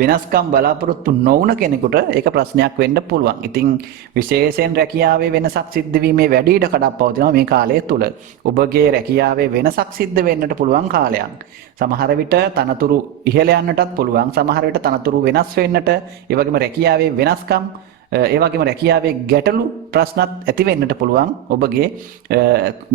වෙනස්කම් බලාපොරොත්තු නොවුන කෙනෙකුට ඒක ප්‍රශ්නයක් වෙන්න පුළුවන්. ඉතින් විශේෂයෙන් රැකියාවේ වෙනසක් සිද්ධ වීමේ වැඩි ඉඩ කඩක් පවතිනවා මේ කාලය තුල. ඔබගේ රැකියාවේ වෙනසක් සිද්ධ වෙන්නට පුළුවන් කාලයක්. සමහර විට තනතුරු ඉහළ යන්නටත් පුළුවන්. සමහර විට තනතුරු වෙනස් වෙන්නට, ඒ වගේම රැකියාවේ වෙනස්කම්, ඒ වගේම රැකියාවේ ගැටලු ප්‍රශ්නත් ඇති වෙන්නට පුළුවන් ඔබගේ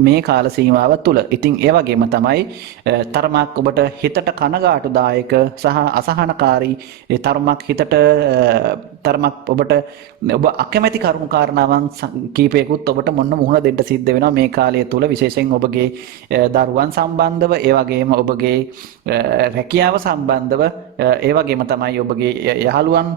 මේ කාල සීමාව තුළ. ඉතින් ඒ වගේම තමයි තරමක් ඔබට හිතට කනගාටුදායක සහ අසහනකාරී තරමක් හිතට තරමක් ඔබට ඔබ අකමැති කරුණු කාරණාවන් කීපයකුත් ඔබට මොන්න මුහුණ දෙන්න සිද්ධ වෙනවා මේ කාලය තුළ. විශේෂයෙන් ඔබගේ දරුවන් සම්බන්ධව, ඒ වගේම ඔබගේ රැකියාව සම්බන්ධව, ඒ වගේම තමයි ඔබගේ යහළුවන්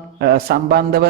සම්බන්ධව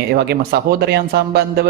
ඒ වගේම සහෝදරයන් සම්බන්ධව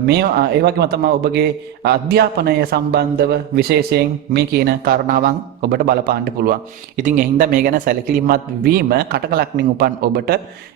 මේ ඒ වගේම තමයි ඔබගේ අධ්‍යාපනය සම්බන්ධව විශේෂයෙන් මේ කියන කාරණාවන් ඔබට බලපාන්න පුළුවන්. ඉතින් ඒ හින්දා මේ ගැන සැලකිලිමත් වීම කටක ලග්නෙන් උපන් ඔබට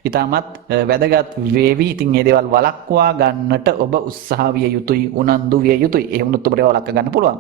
ඉතාමත් වැදගත් වේවි. ඉතින් මේ දේවල් වළක්වා ගන්නට ඔබ උත්සාහ විය යුතුයි, උනන්දු විය යුතුයි. එහෙම වුණොත් ඔබට වළක්වා ගන්න පුළුවන්.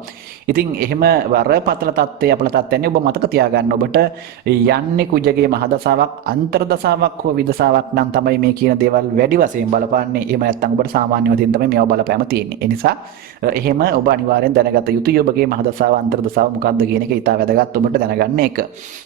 ඉතින් එහෙම වරපතල තත්ත්වයේ අපල තත්ත්වයන්නේ ඔබ මතක තියාගන්න. ඔබට යන්නේ කුජගේ මහදසාවක්, අන්තර්දසාවක් හෝ විදසාවක් නම් තමයි මේ කියන දේවල් වැඩි වශයෙන් බලපාන්නේ. එහෙම නැත්නම් ඔබට සාමාන්‍ය වශයෙන් තමයි මේවා බලපෑම තියෙන්නේ. ඒ නිසා එහෙම ඔබ අනිවාර්යෙන් දැනගත යුතුයි. ඔබගේ මහදසාව අන්තර්දසාව මොකක්ද කියන එක ඉතා වැදගත් ඔබට දැනගන්න එක.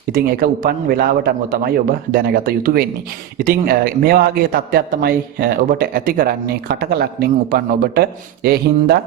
ඉතින් ඒක උපන් වෙලාවට අනුව තමයි ඔබ දැනගත යුතු වෙන්නේ. ඉතින් මේ වාගේ තත්ත්වයක් තමයි ඔබට ඇති කරන්නේ කටක ලග්නෙන් උපන් ඔබට. ඒ හින්දා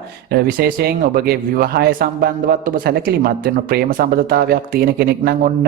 විශේෂයෙන් ඔබගේ විවාහය සම්බන්ධවත් ඔබ සැලකිලිමත් වෙන ප්‍රේම සම්බන්ධතාවයක් තියෙන කෙනෙක් නම් ඔන්න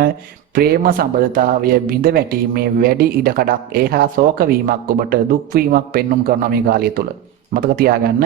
ප්‍රේම සම්බන්ධතාවය බිඳ වැටීමේ වැඩි ඉඩකඩක් ඒහා ශෝක වීමක් ඔබට දුක් වීමක් පෙන්눔 කරනවා මේ කාලය තුල. මතක තියාගන්න.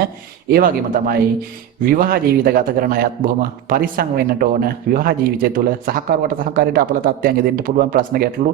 ඒ වගේම තමයි විවාහ ජීවිත ගත කරන අයත් බොහොම පරිස්සම් වෙන්නට ඕන. විවාහ ජීවිතය තුළ සහකරුවට සහකාරියට අපල තත්ත්වයන් යෙදෙන්න පුළුවන්, ප්‍රශ්න ගැටලු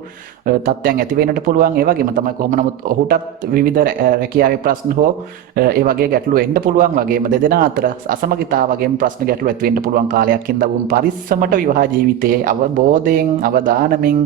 තත්ත්වයන් ඇති වෙන්නට පුළුවන්. ඒ වගේම තමයි කොහොම නමුත් ඔහුටත් විවිධ රැකියාවේ ප්‍රශ්න හෝ ඒ වගේ ගැටලු එන්න පුළුවන්. වගේම දෙදෙනා අතර අසමගිතා වගේම ප්‍රශ්න ගැටලු ඇති වෙන්න පුළුවන් කාලයක්. හින්දා වුන් පරිස්සමට විවාහ ජීවිතයේ අවබෝධයෙන් අවදානමින්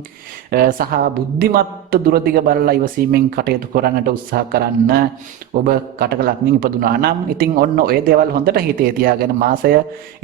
සහ බුද්ධිමත් දුරදිග බලලා ඉවසීමෙන් කටයුතු කරන්නට උත්සාහ කරන්න. ඔබ කටක ලග්නින් ඉපදුනා නම් ඉතින් ඔන්න ඔය දේවල් හොඳට හිතේ තියාගෙන මාසය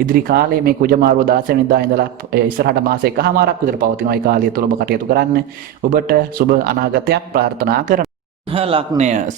ඉදිරි කාලේ මේ කුජමාරුව 16 වෙනිදා ඉඳලා ඉස්සරහට මාස එකමාරක් විතර පවතින ওই කාලය තුල ඔබ කටයුතු කරන්න. ඔබට සුබ අනාගතයක් ප්‍රාර්ථනා කරනවා.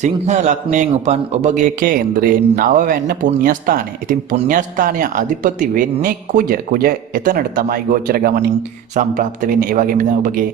සිංහ ලග්නයෙන් උපන් ඔබගේ කේන්ද්‍රයේ නවවැන්න පුණ්‍යස්ථානය. ඉතින් පුණ්‍යස්ථානය අධිපති වෙන්නේ කුජ. කුජ එතනට තමයි ගෝචර ගමනින් සම්ප්‍රාප්ත වෙන්නේ. ඒ වගේම දැන් ඔබගේ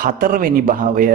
4 වෙනි භාවය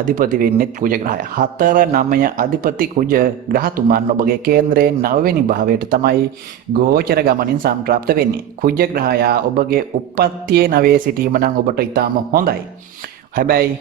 අධිපති වෙන්නේ කුජ ග්‍රහය. 4 9 අධිපති කුජ ග්‍රහතුමන් ඔබගේ කේන්ද්‍රයේ 9 වෙනි භාවයට තමයි ගෝචර ගමනින් සම්ප්‍රාප්ත වෙන්නේ. කුජ ග්‍රහයා ඔබගේ උප්පත්තියේ නවයේ සිටීම නම් ඔබට ඊටාම හොඳයි. හැබැයි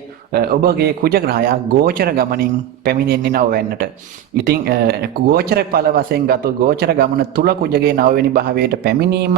ඔබගේ කුජ ග්‍රහයා ගෝචර ගමනින් පැමිණෙන්නේ නවවැන්නට. ඉතින් ගෝචර ඵල වශයෙන් ගත ගෝචර ගමන තුල කුජගේ 9 වෙනි භාවයට පැමිණීම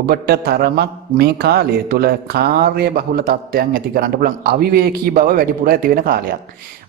ඔබට තරමක් මේ කාලය තුල කාර්ය බහුල තත්ත්වයන් ඇති කරන්න පුළුවන්. අවිවේකී බව වැඩිපුර ඇති වෙන කාලයක්.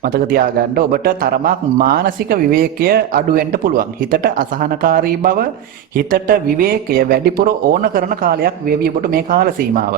මතක තියාගන්න ඔබට තරමක් මානසික විවේකය අඩු වෙන්න පුළුවන්. හිතට අසහනකාරී බව, හිතට විවේකය වැඩිපුර ඕන කරන කාලයක් වේවි ඔබට මේ කාල සීමාව.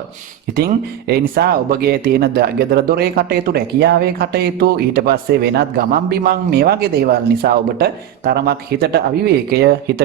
ඉතින් ඒ නිසා ඔබගේ තියෙන ගෙදර දොරේ කටයුතු, රැකියාවේ කටයුතු, ඊට පස්සේ වෙනත් ගමන් බිමන් මේ වගේ දේවල් නිසා ඔබට තරමක් හිතට අවිවේකය, හිතට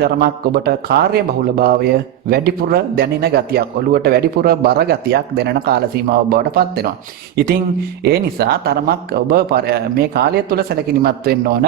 තරමක් ඔබට කාර්ය බහුලභාවය වැඩිපුර දැනෙන ගතියක්, ඔළුවට වැඩිපුර බර ගතියක් දැනෙන කාල සීමාවක් බවට පත් වෙනවා. ඉතින් ඒ නිසා තරමක් ඔබ මේ කාලය තුල සැලකිලිමත් වෙන්න ඕන.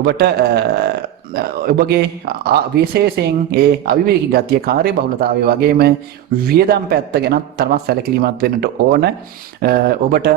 ඔබට ඔබගේ විශේෂයෙන් ඒ අවිවේකී ගතිය, කාර්ය බහුලතාවය වගේම වියදම් පැත්ත ගැන තරමක් සැලකිලිමත් වෙන්නට ඕන. ඔබට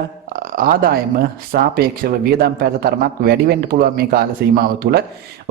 ආදායම සාපේක්ෂව වියදම් පැත්ත තරමක් වැඩි වෙන්න පුළුවන් මේ කාල සීමාව තුල.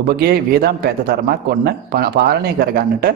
ඔබගේ වියදම් පැත්ත තරමක් ඔන්න පාලනය කරගන්නට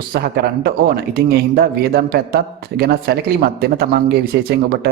උත්සාහ කරන්නට ඕන. ඉතින් ඒ හින්දා වියදම් පැත්තත් ගැන සැලකිලිමත් වෙන තමන්ගේ විශේෂයෙන් ඔබට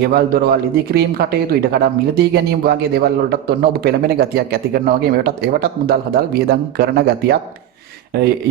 ගෙවල් දොරවල් ඉදිකිරීම කටයුතු, ඉඩකඩම් මිලදී ගැනීම වගේ දේවල් වලටත් ඔන්න ඔබ පෙළඹෙන ගතියක් ඇති කරනවා වගේ ඒවටත් මුදල් හදල් වියදම් කරන ගතියක්,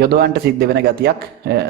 යොදවන්ට සිද්ධ වෙන ගතියක්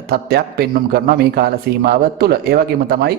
තත්ත්වයක් පෙන්눔 කරනවා මේ කාල සීමාව තුළ. ඒ වගේම තමයි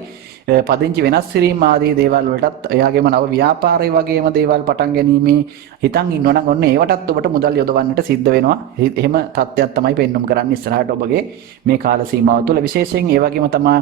පදිංචි වෙනස් කිරීම ආදී දේවල් වලටත්, එයාගේම නව ව්‍යාපාරය වගේම දේවල් පටන් ගැනීමේ හිතන් ඉන්නවනම් ඔන්න ඒවටත් ඔබට මුදල් යොදවන්නට සිද්ධ වෙනවා. එහෙම තත්ත්වයක් තමයි පෙන්눔 කරන්නේ ඉස්සරහට ඔබගේ මේ කාල සීමාව තුළ. විශේෂයෙන් ඒ වගේම තමයි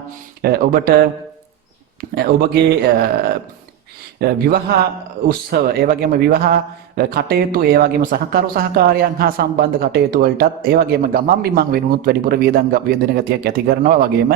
ඔබට ඔබගේ විවාහ උත්සව, ඒ වගේම විවාහ කටයුතු, ඒ වගේම සහකරු සහකාරයන් හා සම්බන්ධ කටයුතු වලටත්, ඒ වගේම ගමන් බිමන් වෙනුනුත් වැඩිපුර වියදෙන ගතියක් ඇති කරනවා. වගේම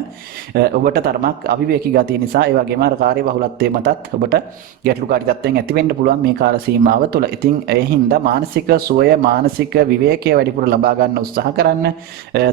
ඔබට තරමක් අවිවේකී ගතිය නිසා, ඒ වගේම අර කාර්ය බහුලත්වයේ මතත් ඔබට ගැටලුකාරී තත්ත්වයන් ඇති වෙන්න පුළුවන් මේ කාල සීමාව තුළ. ඉතින් ඒ හින්දා මානසික සුවය, මානසික විවේකය වැඩිපුර ලබා ගන්න උත්සාහ කරන්න.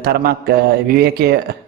තරමක් විවේකයේ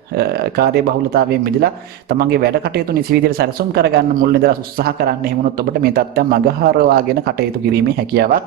කාර්ය බහුලතාවයෙන් මිදලා තමන්ගේ වැඩ කටයුතු නිසි විදිහට සැලසුම් කරගන්න මුල් ඉඳලා උත්සාහ කරන්න. එහෙම වුණොත් ඔබට මේ තත්ත්වයන් මගහරවාගෙන කටයුතු කිරීමේ හැකියාවක්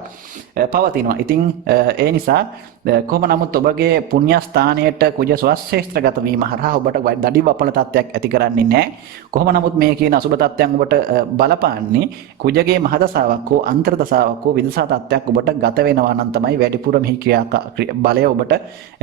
පවතිනවා. ඉතින් ඒ නිසා කොහොම නමුත් ඔබගේ පුණ්‍ය ස්ථානයට කුජ ස්වශේෂ්ත්‍රගත වීම හරහා ඔබට දඩි බපල තත්ත්වයක් ඇති කරන්නේ නැහැ. කොහොම නමුත් මේ කියන අසුබ තත්ත්වයන් ඔබට බලපාන්නේ කුජගේ මහදසාවක් හෝ අන්තර්දසාවක් හෝ විදසා තත්ත්වයක් ඔබට ගත වෙනවා නම් තමයි වැඩිපුර මෙහි බලය ඔබට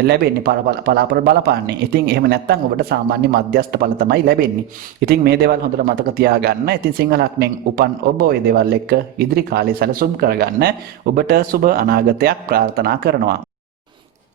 ලැබෙන්නේ, පලාපල බලපාන්නේ. ඉතින් එහෙම නැත්නම් ඔබට සාමාන්‍ය මධ්‍යස්ථ ඵල තමයි ලැබෙන්නේ. ඉතින් මේ දේවල් හොඳට මතක තියාගන්න. ඉතින් සිංහ ලග්නෙන් උපන් ඔබ ওই දේවල් එක්ක ඉදිරි කාලේ සැලසුම් කරගන්න. ඔබට සුබ අනාගතයක් ප්‍රාර්ථනා කරනවා.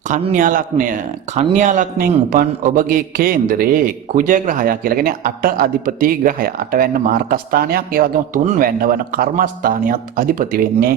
කන්‍යා ලග්නය. කන්‍යා ලග්නෙන් උපන් ඔබගේ කේන්දරේ කුජ ග්‍රහය කියලා කියන්නේ 8 අධිපති ග්‍රහය. 8 වැන්න මාර්ගස්ථානයක්, ඒ වගේම 3 වැන්න වන කර්මස්ථානියත් අධිපති වෙන්නේ.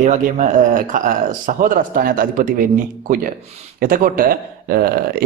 ඒ වගේම සහෝදර ස්ථානයත් අධිපති වෙන්නේ කුජ. එතකොට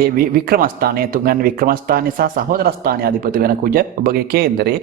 ඒ වික්‍රමස්ථානයේ 3 වැනි වික්‍රමස්ථානයේ සහ සහෝදර ස්ථානයේ අධිපති වෙන කුජ ඔබගේ කේන්දරේ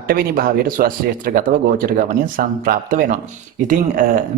8 වෙනි භාවයට ස්වශේෂ්ත්‍රගතව ගෝචර ගමනින් සම්ප්‍රාප්ත වෙනවා. ඉතින්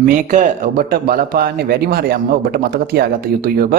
මේක ඔබට බලපාන්නේ වැඩිම හරියම්ම ඔබට මතක තියාගත යුතුයි. ඔබ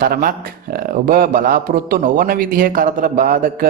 තරමක් ඔබ බලාපොරොත්තු නොවන විදිහේ කරදර බාධක,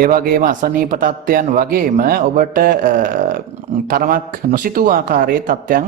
ඒ වගේම අසනීප තත්ත්වයන් වගේම ඔබට තරමක් නොසිතූ ආකාරයේ තත්ත්වයන්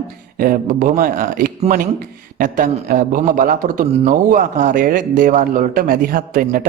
බොහොම ඉක්මනින් නැත්තම් බොහොම බලාපොරොත්තු නොවූ ආකාරයේ දේවල් වලට මැදිහත් වෙන්නට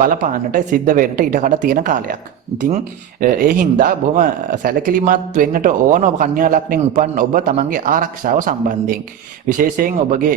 බලපාන්නට සිද්ධ වෙන්නට ඉඩකඩ තියෙන කාලයක්. ඉතින් ඒ හින්දා බොහොම සැලකිලිමත් වෙන්නට ඕන කන්‍යා ලග්නෙන් උපන් ඔබ තමන්ගේ ආරක්ෂාව සම්බන්ධයෙන්. විශේෂයෙන් ඔබගේ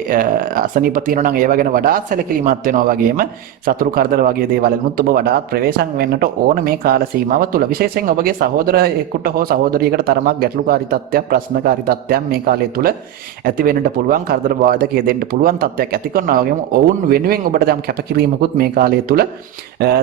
අසනීප තියෙනවා නම් ඒව ගැන වඩාත් සැලකිලිමත් වෙනවා වගේම සතුරු කරදර වගේ දේවල් වලුත් ඔබ වඩාත් ප්‍රවේශම් වෙන්නට ඕන මේ කාල සීමාව තුල. විශේෂයෙන් ඔබගේ සහෝදරයෙකුට හෝ සහෝදරියකට තරමක් ගැටලුකාරී තත්ත්වයක් ප්‍රශ්නකාරී තත්ත්වයක් මේ කාලය තුල ඇති වෙන්නට පුළුවන්. කරදර බාධක යෙදෙන්න පුළුවන් තත්ත්වයක් ඇති කරනවා වගේම ඔවුන් වෙනුවෙන් ඔබට යම් කැපකිරීමකුත් මේ කාලය තුල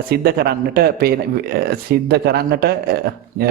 සිද්ධ කරන්නට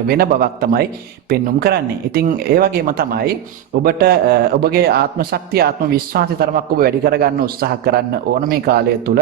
වෙන බවක් තමයි පෙන්눔 කරන්නේ. ඉතින් ඒ වගේම තමයි ඔබට ඔබගේ ආත්ම ශක්තිය ආත්ම විශ්වාසය තරමක් ඔබ වැඩි කරගන්න උත්සාහ කරන්න ඕන මේ කාලය තුල.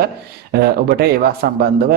ඔබට ඒවා සම්බන්ධව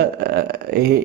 ඒ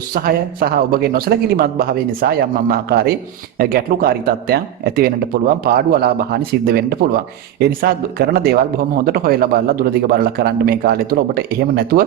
උත්සාහය සහ ඔබගේ නොසලකිලිමත් භාවය නිසා යම් ආකාරයේ ගැටලුකාරී තත්ත්වයන් ඇති වෙන්නට පුළුවන්. පාඩු අලාභහානි සිද්ධ වෙන්න පුළුවන්. ඒ නිසා කරන දේවල් බොහොම හොඳට හොයලා බලලා දුරදිග බලලා කරන්න මේ කාලය තුල. ඔබට එහෙම නැතුව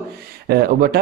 ඔබට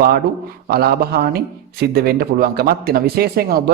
පාඩු අලාභහානි සිද්ධ වෙන්න පුළුවන්කමක් තියෙනවා. විශේෂයෙන් ඔබ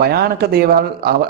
භයානක දේවල්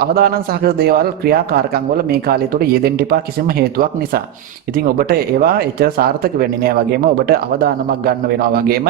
අවදානම් සහගත දේවල් ක්‍රියාකාරකම් වල මේ කාලය තුල යෙදෙන්න එපා කිසිම හේතුවක් නිසා. ඉතින් ඔබට ඒවා එච්චර සාර්ථක වෙන්නේ නැහැ වගේම ඔබට අවදානමක් ගන්න වෙනවා වගේම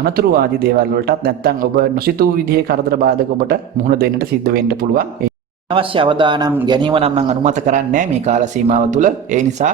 අනතුරුවාදී දේවල් වලටත් නැත්තම් ඔබ නොසිතූ විදිහේ කරදර බාධක ඔබට මුහුණ දෙන්නට සිද්ධ වෙන්න පුළුවන්. අවශ්‍ය අවදානම් ගැනීම නම් මම අනුමත කරන්නේ මේ කාල සීමාව තුළ. ඒ නිසා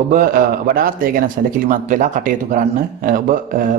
ඔබ වඩාත් ඒ ගැන සැලකිලිමත් වෙලා කටයුතු කරන්න ඔබ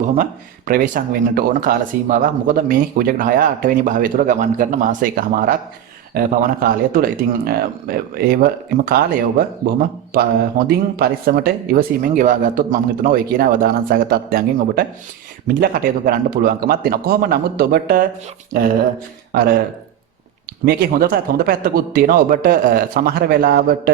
බොහොම ප්‍රවේශම් වෙන්නට ඕන කාල සීමාවක්. මොකද මේ කුජ ග්‍රහය 8 වෙනි භාවය තුළ ගමන් කරන මාස එකමාරක් පවන කාලය තුළ. ඉතින් එම කාලය ඔබ බොහොම හොඳින් පරිස්සමට ඉවසීමෙන් ගෙවා ගත්තොත් මම හිතනවා ඔය කියන අවදානම් සහගත තත්ත්වයන්ගෙන් ඔබට මිදලා කටයුතු කරන්න පුළුවන්කමක් තියෙනවා. කොහොම නමුත් ඔබට අර මේකේ හොඳ පැත්තකුත් තියෙනවා. ඔබට සමහර වෙලාවට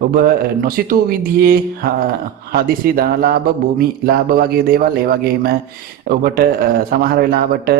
ඔබ නොසිතූ විදිහේ හදිසි ධනලාභ භූමි ලාභ වගේ දේවල් ඒ වගේම ඔබට සමහර වෙලාවට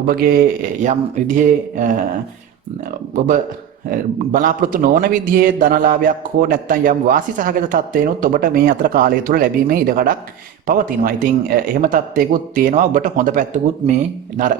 ඔබගේ යම් විදිහේ ඔබ බලාපොරොත්තු නොවන විදිහේ ධනලාභයක් හෝ නැත්නම් යම් වාසි සහගත තත්ත්වයනොත් ඔබට මේ අතර කාලය තුල ලැබීමේ ඉඩකඩක් පවතිනවා. ඉතින් එහෙම තත්ත්වයකුත් තියෙනවා. ඔබට හොඳ පැත්තකුත් මේ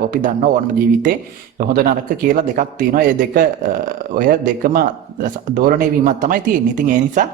අපි දන්නවා ඕනම ජීවිතේ හොඳ නරක කියලා දෙකක් තියෙනවා. ඒ දෙක ඔය දෙකම දෝරණය වීමක් තමයි තියෙන්නේ. ඉතින් ඒ නිසා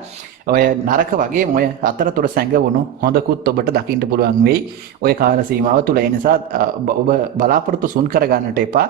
ඔය නරක වගේ ඔය අතරතුර සැඟවුණු හොඳකුත් ඔබට දකින්න පුළුවන් වෙයි ඔය කාල සීමාව තුල. ඒ නිසා ඔබ බලාපොරොත්තු සුන් කරගන්නට එපා.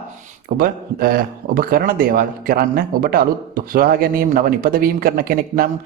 ඔබ කරන දේවල් කරන්න ඔබට අලුත් සොයා ගැනීම නව නිපදවීම කරන කෙනෙක් නම්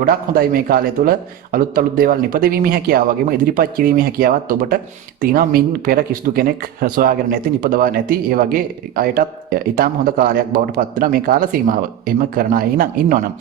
ගොඩක් හොඳයි මේ කාලය තුල. අලුත් දේවල් නිපදවීමේ හැකියාව වගේම ඉදිරිපත් කිරීමේ හැකියාවත් ඔබට තියෙනවා. මින් පෙර කිසිදු කෙනෙක් සොයාගෙන නැති නිපදවා නැති ඒ වගේ අයටත් ඊටාම හොඳ කාලයක් බවට පත් වෙනවා මේ කාල සීමාව. එහෙම කරන අය නම් ඉන්නවනම්.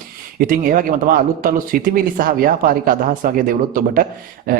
ඉතින් ඒ වගේම තමයි අලුත් සිතිවිලි සහ ව්‍යාපාරික අදහස් වගේ දේවලුත් ඔබට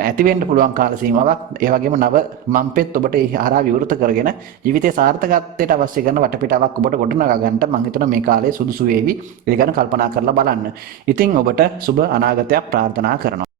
ඇති වෙන්න පුළුවන් කාල සීමාවක්. ඒ වගේම නව මම්පෙත් ඔබට ඒ හරහා විවෘත කරගෙන ජීවිතයේ සාර්ථකත්වයට අවශ්‍ය කරන වටපිටාවක් ඔබට ගොඩනගා ගන්නට මම හිතනවා මේ කාලේ සුදුසු වේවි. ඒ ගැන කල්පනා කරලා බලන්න. ඉතින් ඔබට සුබ අනාගතයක් ප්‍රාර්ථනා කරනවා.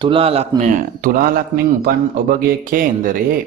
තුලා ලග්නෙන් උපන් ඔබගේ කේන්දරයේ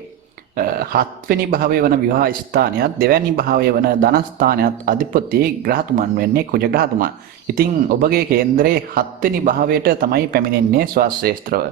7 වෙනි භාවය වන විවාහ ස්ථානයත් 2 වෙනි භාවය වන ධනස්ථානයත් අධිපති ග්‍රහතුමන් වෙන්නේ කුජ ග්‍රහතුමන්. ඉතින් ඔබගේ කේන්දරයේ 7 වෙනි භාවයට තමයි පැමිණෙන්නේ ස්වාශේස්ත්‍රව.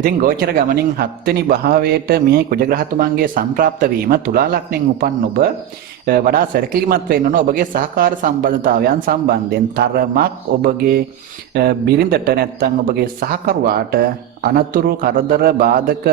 ඉතින් ගෝචර ගමනින් 7 වෙනි භාවයට මේ කුජ ග්‍රහතුමන්ගේ සම්ප්‍රාප්ත වීම තුලා ලග්නෙන් උපන් ඔබ වඩා සැලකිලිමත් වෙන්න ඕන. ඔබගේ සහකාර සම්බන්ධතාවයන් සම්බන්ධයෙන් තරමක් ඔබගේ බිරිඳට නැත්නම් ඔබගේ සහකරුවාට අනතුරු කරදර බාධක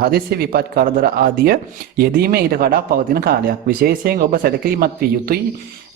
හදිසි විපත් කරදර ආදිය යෙදීමේ ඊට වඩා පවතින කාලයක්. විශේෂයෙන් ඔබ සැලකිලිමත් විය යුතුයි.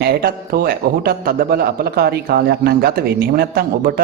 ඇයටත් හෝ ඔහුටත් අදබල අපලකාරී කාලයක් නම් ගත වෙන්නේ. එහෙම නැත්නම් ඔබට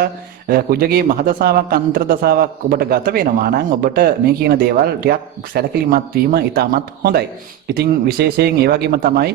කුජගේ මහදසාවක් අන්තර්දසාවක් ඔබට ගත වෙනවා නම් ඔබට මේ කියන දේවල් ටිකක් සැලකිලිමත් වීම ඉතාමත් හොඳයි. ඉතින් විශේෂයෙන් ඒ වගේම තමයි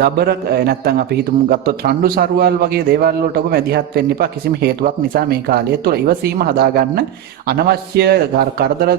දබර නැත්නම් අපි හිතමු ගත්තොත් රණ්ඩු සරුවල් වගේ දේවල් වලට ඔබ මැදිහත් වෙන්න එපා. කිසිම හේතුවක් නිසා මේ කාලය තුළ ඉවසීම හදාගන්න. අනවශ්‍ය කරදර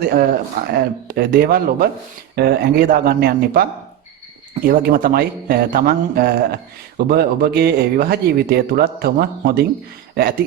දේවල් ඔබ ඇඟේ දාගන්න යන්න එපා. ඒ වගේම තමයි තමන් ඔබගේ විවාහ ජීවිතය තුලත් හොඳින් ඇති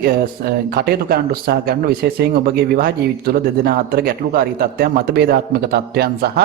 කටයුතු කරන්න උත්සාහ කරන. විශේෂයෙන් ඔබගේ විවාහ ජීවිතය තුළ දෙදෙනා අතර ගැටලුකාරී තත්ත්වයන් මතභේදාත්මක තත්ත්වයන් සහ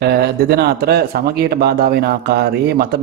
දෙදෙනා අතර සමගියට බාධා වෙන ආකාරයේ මත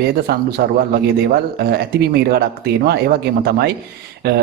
ભેද සම්දු සරුවල් වගේ දේවල් ඇතිවීම ඉඩකඩක් තියෙනවා. ඒ වගේම තමයි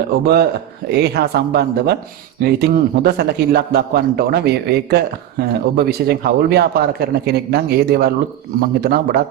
ඔබ ඒ හා සම්බන්ධව ඉතින් හොඳ සැලකිල්ලක් දක්වන්නට ඕන. ඒක ඔබ විශේෂයෙන් හවුල් ව්‍යාපාර කරන කෙනෙක් නම් ඒ දේවල් වලුත් මම හිතනවා ගොඩක්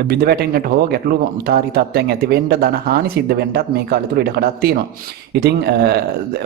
බිඳ වැටෙන්නට හෝ ගැටලුකාරී තත්ත්වයන් ඇති වෙන්න ධන හානි සිද්ධ වෙන්නත් මේ කාලය තුල ඉඩකඩක් තියෙනවා. ඉතින්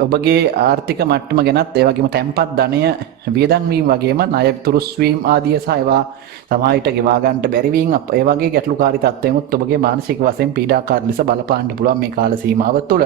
ඔබගේ ආර්ථික මට්ටම ගැනත් ඒ වගේම තැන්පත් ධනය වියදම් වීම වගේම ණය තුරුස් වීම ආදී සහ ඒවා සමාජයට ගෙවා ගන්නට බැරි වීම ඒ වගේ ගැටලුකාරී තත්ත්වයන්ත් ඔබගේ මානසික වශයෙන් පීඩාකාරී ලෙස බලපාන්න පුළුවන් මේ කාල සීමාව තුළ.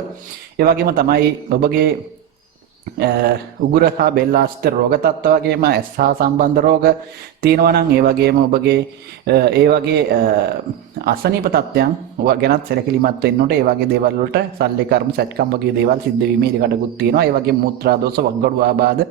ඒ වගේම තමයි ඔබගේ උගුර හා බෙල්ලාස්ත රෝග තත්ත්ව වගේම ඇස් හා සම්බන්ධ රෝග තියෙනවා නම් ඒ වගේම ඔබගේ ඒ වගේ අසනීප තත්ත්වයන් ගැනත් සැලකිලිමත් වෙන්න ඕනේ. ඒ වගේ දේවල් වලට සල්ලි කර්ම සැත්කම් වගේ දේවල් සිද්ධ වීමේ ඉඩකඩකුත් තියෙනවා. ඒ වගේම මුත්‍රා දෝෂ වග්ගඩු ආබාධ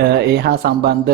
ඒ හා සම්බන්ධ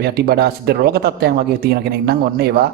යටි බඩා සිද්ධ රෝග තත්ත්වයන් වගේ තියෙන කෙනෙක් නම් ඔන්න ඒවා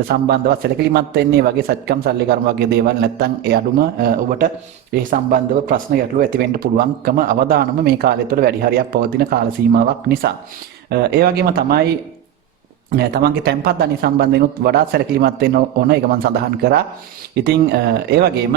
සම්බන්ධව සැලකිලිමත් වෙන්නේ වගේ සත්කම් සල්ලි කර්ම වගේ දේවල් නැත්තම් ඒ අඩුම ඔබට ඒ සම්බන්ධව ප්‍රශ්න ගැටලු ඇති වෙන්න පුළුවන්කම අවදානම මේ කාලය තුළ වැඩි හරියක් පවතින කාල සීමාවක් නිසා. ඒ වගේම තමයි තමන්ගේ තැන්පත් ධනය සම්බන්ධයෙන්ුත් වඩාත් සැලකිලිමත් වෙන්න ඕන. ඒක මම සඳහන් කරා. ඉතින් ඒ වගේම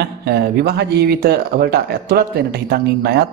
විවාහ ජීවිත වලට ඇතුළත් වෙන්නට හිතන් ඉන්න අයත්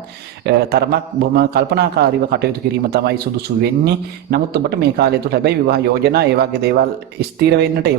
තරමක් බොහොම කල්පනාකාරීව කටයුතු කිරීම තමයි සුදුසු වෙන්නේ. නමුත් ඔබට මේ කාලය තුළ හැබැයි විවාහ යෝජනා ඒ වගේ දේවල් ස්ථිර වෙන්නට ඒ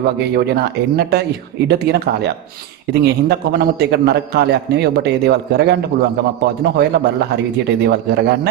වගේ යෝජනා එන්නට ඉඩ තියෙන කාලයක්. ඉතින් ඒ හින්දා කොහොම නමුත් ඒකට නරක කාලයක් නෙවෙයි. ඔබට මේ දේවල් කරගන්න පුළුවන්කමක් පවතින. හොයලා බලලා හරි විදියට මේ දේවල් කරගන්න.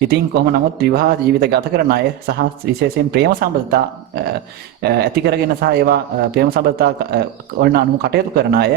ඉතින් කොහොම නමුත් විවාහ ජීවිත ගත කරන අය සහ විශේෂයෙන් ප්‍රේම සම්බන්ධතා ඇති කරගෙන සහ ඒවා ප්‍රේම සම්බන්ධතා වලට අනුව කටයුතු කරන අය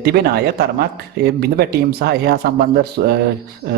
තිබෙන අය තරමක් ඒ බිඳ වැටීම් සහ එහා සම්බන්ධ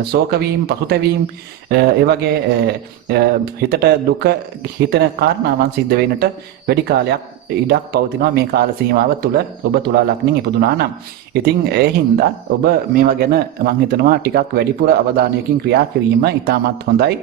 ශෝක වීම පසුතැවීම් ඒ වගේ හිතට දුක හිතෙන කාරණාවන් සිද්ධ වෙන්නට වැඩි කාලයක් ඉඩක් පවතිනවා මේ කාල සීමාව තුළ ඔබ තුලා ලග්නෙන් ඉපදුනා නම්. ඉතින් ඒ හින්දා ඔබ මේවා ගැන මම හිතනවා ටිකක් වැඩිපුර අවධානයකින් ක්‍රියා කිරීම ඉතාමත් හොඳයි.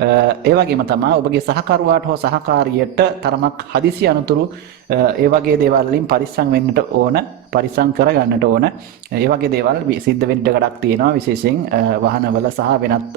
ඒ වගේම තමයි ඔබගේ සහකරුවාට හෝ සහකාරියට තරමක් හදිසි අනතුරු ඒ වගේ දේවල් වලින් පරිස්සම් වෙන්නට ඕන, පරිස්සම් කරගන්නට ඕන. ඒ වගේ දේවල් සිද්ධ වෙන්න ගඩක් තියෙනවා විශේෂයෙන් වාහනවල සහ වෙනත්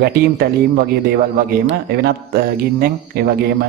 වැටීම් තැලීම් වගේ දේවල් වගේම වෙනත් ගින්නෙන් ඒ වගේම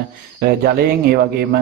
ජලයෙන් ඒ වගේම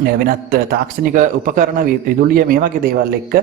වෙනත් තාක්ෂණික උපකරණ විදුලිය මේ වගේ දේවල් එක්ක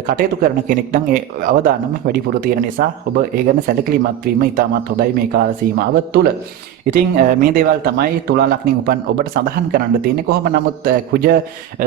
කටයුතු කරන කෙනෙක් නම් ඒ අවදානම වැඩිපුර තියෙන නිසා ඔබ ඒ ගැන සැලකිලිමත් වීම ඉතාමත් හොඳයි මේ කාල සීමාව තුළ. ඉතින් මේ දේවල් තමයි තුලා ලග්නෙන් උපන් ඔබට සඳහන් කරන්න තියෙන්නේ. කොහොම නමුත් කුජ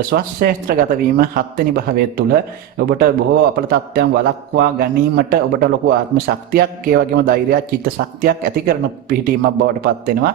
ස්වශේත්‍රගත වීම 7 වෙනි භාවය තුළ ඔබට බොහෝ අපල තත්ත්වයන් වළක්වා ගැනීමට ඔබට ලොකු ආත්ම ශක්තියක් ඒ වගේම ධෛර්යයක් චිත්ත ශක්තියක් ඇති කරන පිහිටීමක් බවට පත් වෙනවා.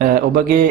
ඔබගේ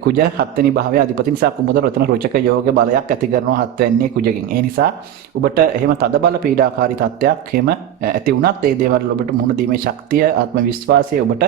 කුජ 7 වෙනි භාවයේ අධිපති නිසා කුමුද රතන රොචක යෝග බලයක් ඇති කරනවා 7 වෙනි කුජගෙන්. ඒ නිසා ඔබට එහෙම තද බල පීඩාකාරී තත්ත්වයක් එහෙම ඇති වුණත් ඒ දේවල් ඔබට මුහුණ දීමේ ශක්තිය ආත්ම විශ්වාසය ඔබට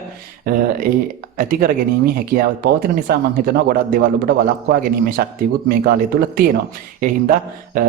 ඒ ඇති කර ගැනීමේ හැකියාව පවතින නිසා මම හිතනවා ගොඩක් දේවල් ඔබට වළක්වා ගැනීමේ ශක්තියකුත් මේ කාලය තුල තියෙනවා. ඒ හින්දා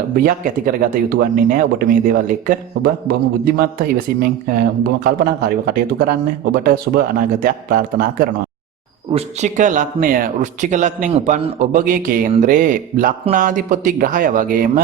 බියක් ඇති කරගත යුතු වන්නේ නැහැ. ඔබට මේ දේවල් එක්ක ඔබ බොහොම බුද්ධිමත්ව ඉවසීමෙන් බොහොම කල්පනාකාරීව කටයුතු කරන්න. ඔබට සුබ අනාගතයක් ප්‍රාර්ථනා කරනවා. වෘශ්චික ලග්නෙන් උපන් ඔබගේ කේන්ද්‍රයේ ලග්නාධිපති ග්‍රහය වගේම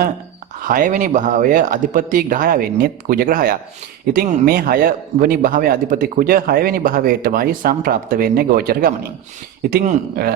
6 වෙනි භාවය අධිපති ග්‍රහය වෙන්නේ කුජ ග්‍රහය. ඉතින් මේ 6 වෙනි භාවයේ අධිපති කුජ 6 වෙනි භාවයටමයි සම්ප්‍රාප්ත වෙන්නේ ගෝචර ගමනින්. ඉතින්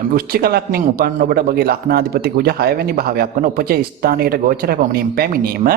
වෘශ්චික ලග්නෙන් උපන් ඔබට ඔබගේ ලග්නාධිපති කුජ 6 වෙනි භාවයක් වන උපච ස්ථානයේ ගෝචර පමණින් පැමිණීම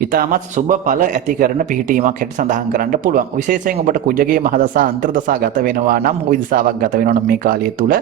ඊටමත් සුබ ඵල ඇති කරන පිහිටීමක් හැට සඳහන් කරන්න පුළුවන්. විශේෂයෙන් ඔබට කුජගේ මහදසා අන්තර්දසා ගත වෙනවා නම් හොයි දසාවක් ගත වෙනවා නම් මේ කාලය තුල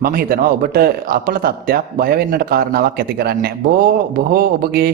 මම හිතනවා ඔබට අපල තත්ත්වයක් බය වෙන්නට කාරණාවක් ඇති කරන්නේ බොහෝ ඔබගේ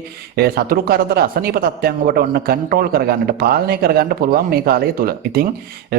සතුරු කරදර අසනීප තත්ත්වයන් ඔබට ඔන්න කන්ට්‍රෝල් කරගන්නට පාලනය කරගන්න පුළුවන් මේ කාලය තුල. ඉතින්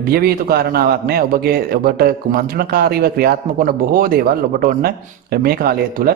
බිය විය යුතු කාරණාවක් නෑ. ඔබට කුමන්ත්‍රණකාරීව ක්‍රියාත්මක වන බොහෝ දේවල් ඔබට ඔන්න මේ කාලය තුල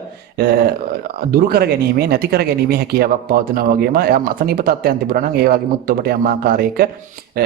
දුරු කර ගැනීමේ නැති කර ගැනීමේ හැකියාවක් පවතිනවා වගේම යම් අසනීප තත්ත්වයන් තිබුණා නම් ඒ වගේමුත් ඔබට යම් ආකාරයක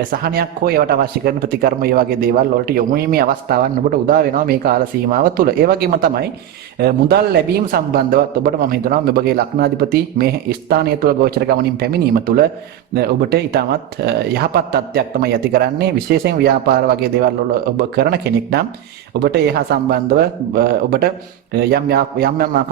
සහනයක් හෝ ඒවට අවශ්‍ය කරන ප්‍රතිකර්ම ඒ වගේ දේවල් වලට යොමු වීමේ අවස්ථාවන් ඔබට උදා වෙනවා මේ කාල සීමාව තුළ. ඒ වගේම තමයි මුදල් ලැබීම සම්බන්ධවත් ඔබට මම හිතනවා ඔබගේ ලග්නාධිපති මේ ස්ථානය තුළ ගෝචර ගමනින් පැමිණීම තුළ ඔබට ඊටමත් යහපත් තත්ත්වයක් තමයි ඇති කරන්නේ. විශේෂයෙන් ව්‍යාපාර වගේ දේවල් වල ඔබ කරන කෙනෙක් නම් ඔබට ඒ හා සම්බන්ධව ඔබට යම්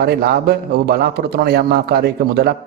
හරි ලාභ ඔබ බලාපොරොත්තු වන යම් ආකාරයක මුදලක්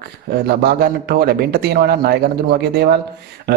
ලබා ගන්නට හෝ ලැබෙන්න තියෙනවා නම් ණය ගනුදෙනු වගේ දේවල්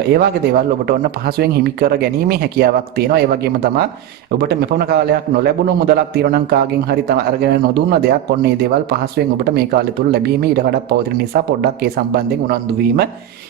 ඒ වගේ දේවල් ඔබට ඔන්න පහසුවෙන් හිමි කර ගැනීමේ හැකියාවක් තියෙනවා. ඒ වගේම තමයි ඔබට මෙපමණ කාලයක් නොලැබුණු මුදලක් තියෙනවා නම් කාගෙන් හරි අරගෙන නොදුන්න දෙයක් ඔන්න මේ දේවල් පහසුවෙන් ඔබට මේ කාලය තුල ලැබීමේ ඉඩ කඩක් පවතින නිසා පොඩ්ඩක් ඒ සම්බන්ධයෙන් උනන්දු වීම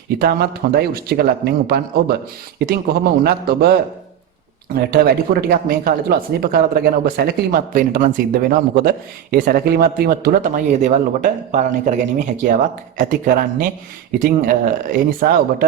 ඉතාමත් හොඳයි වෘශ්චික ලග්නෙන් උපන් ඔබ. ඉතින් කොහොම වුණත් ඔබ වැඩිපුර ටිකක් මේ කාලය තුල අසනීප කරදර ගැන ඔබ සැලකිලිමත් වෙන්නට නම් සිද්ධ වෙනවා. මොකද ඒ සැලකිලිමත් වීම තුල තමයි මේ දේවල් ඔබට පාලනය කරගැනීමේ හැකියාවක් ඇති කරන්නේ. ඉතින් ඒ නිසා ඔබට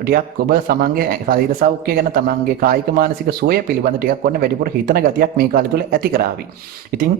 ටිකක් ඔබ තමන්ගේ ශරීර සෞඛ්‍යය ගැන තමන්ගේ කායික මානසික සුවය පිළිබඳ ටිකක් වන්න වැඩිපුර හිතන ගතියක් මේ කාලය තුල ඇති කරાવી. ඉතින්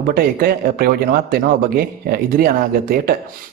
ඔබට ඒක ප්‍රයෝජනවත් වෙනවා ඔබගේ ඉදිරි අනාගතයට.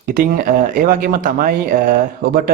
ඉතින් ඒ වගේම තමයි ඔබට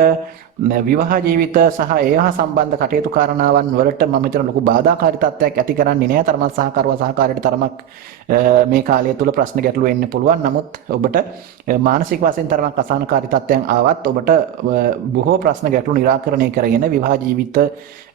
විවාහ ජීවිත සහ ඒහා සම්බන්ධ කටයුතු කාරණාවන් වලට මම හිතන ලොකු බාධාකාරී තත්ත්වයක් ඇති කරන්නේ නැහැ. තරමක් සහකාරයට තරමක් මේ කාලය තුල ප්‍රශ්න ගැටලු එන්න පුළුවන්. නමුත් ඔබට මානසික වශයෙන් තරමක් අසහනකාරී තත්ත්වයන් ආවත් ඔබට බොහෝ ප්‍රශ්න ගැටලු निराකරණය කරගෙන විවාහ ජීවිත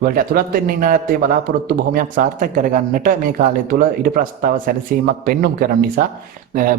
වලට ඇතුළත් වෙන්න ඉන්නත් ඒ බලාපොරොත්තු බොහොමයක් සාර්ථක කරගන්නට මේ කාලය තුල ඉඩ ප්‍රස්තාව සැලසීමක් පෙන්눔 කරන නිසා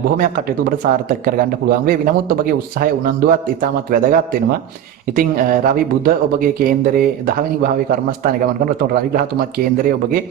බොහොමයක් කටයුතු ඔබට සාර්ථක කරගන්න පුළුවන් වේවි. නමුත් ඔබගේ උත්සාහය උනන්දුවත් ඉතාමත් වැදගත් වෙනවා. ඉතින් රවි බුධ ඔබගේ කේන්දරයේ 10 වෙනි භාවයේ කර්මස්ථානයේ ගමන් කරනවා. එතකොට රවි ග්‍රහතුමත් කේන්දරයේ ඔබගේ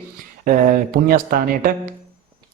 පුණ්‍ය ස්ථානයට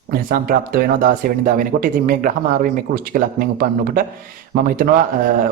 සම්ප්‍රාප්ත වෙනවා 16 වෙනිදා වෙනකොට. ඉතින් මේ ග්‍රහ මාරුවේ මේ වෘශ්චික ලග්නෙන් උපන්න ඔබට මම හිතනවා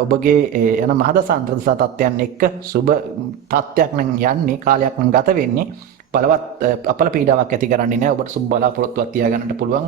ඔබගේ යන මහදසාන්තර තත්ත්වයන් එක්ක සුබ තත්ත්වයක් නම් යන්නේ කාලයක් නම් ගත වෙන්නේ බලවත් අපල පීඩාවක් ඇති කරන්නේ නැහැ. ඔබට සුබ බලාපොරොත්තුවක් තියාගන්නට පුළුවන්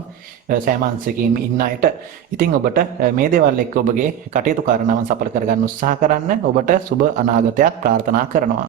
සෑමාංශිකයින් ඉන්න අයට. ඉතින් ඔබට මේ දේවල් එක්ක ඔබගේ කටයුතු කාරණාවන් සඵල කරගන්න උත්සාහ කරන්න. ඔබට සුබ අනාගතයක් ප්‍රාර්ථනා කරනවා.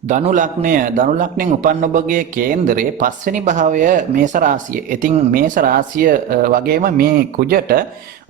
ධනු ලග්නෙන් උපන් ඔබගේ කේන්දරයේ 5 වෙනි භාවය මේස රාශිය. ඉතින් මේස රාශිය වගේම මේ කුජට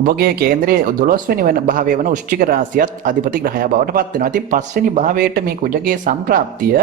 ඔබගේ කේන්දරයේ 12 වෙනි භාවය වන වෘශ්චික රාශියත් අධිපති ග්‍රහයා බවට පත් වෙනවා. ඉතින් 5 වෙනි භාවයට මේ කුජගේ සම්ප්‍රාප්තිය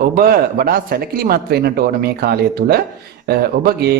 ඔබ වඩා සැලකිලිමත් වෙන්නට ඕන මේ කාලය තුල ඔබගේ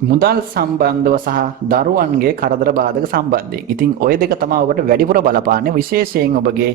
මුදල් සම්බන්ධව සහ දරුවන්ගේ කරදර බාධක සම්බන්ධයෙන්. ඉතින් ওই දෙක තමයි ඔබට වැඩිපුර බලපාන්නේ. විශේෂයෙන් ඔබගේ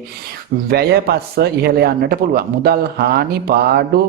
වැය පස්ස ඉහළ යන්නට පුළුවන්. මුදල් හානි පාඩු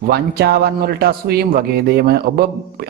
වංචාවන් වලට අසු වීම වගේ දේම ඔබ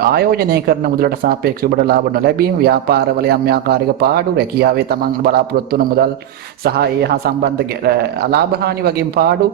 ආයෝජනය කරන මුදලට සාපේක්ෂව ඔබට ලාභ නොලැබීම, ව්‍යාපාරවල යම් ආකාරයක පාඩු, රැකියාවේ තමන් බලාපොරොත්තු වන මුදල් සහ ඒ හා සම්බන්ධ අලාභ හානි වගේ පාඩු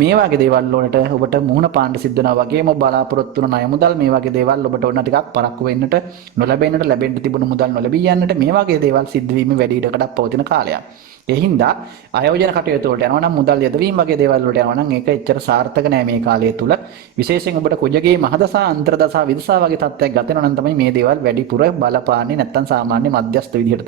මේ වගේ දේවල් වලට ඔබට මුහුණ පාන්න සිද්ධ වෙනවා. වගේම බලාපොරොත්තු වන ණය මුදල් මේ වගේ දේවල් ඔබට ඕන ටිකක් පරක්කු වෙන්නට නොලැබෙන්නට ලැබෙන්න තිබුණු මුදල් නොලැබී යන්නට මේ වගේ දේවල් සිද්ධ වීම වැඩි ඉඩකඩක් පවතින කාලයක්. ඒ හින්දා ආයෝජන කටයුතු වලට යනවා නම් මුදල් යදවීම වගේ දේවල් වලට යනවා නම් ඒක එච්චර සාර්ථක නෑ මේ කාලය තුල. විශේෂයෙන් ඔබට කුජගේ මහදසා අන්තර්දසා විදසා වගේ තත්ත්වයක් ගත වෙනවා නම් තමයි මේ දේවල් වැඩිපුර බලපාන්නේ. නැත්තම් සාමාන්‍ය මධ්‍යස්ථ විදිහට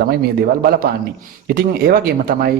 තමයි මේ දේවල් බලපාන්නේ. ඉතින් ඒ වගේම තමයි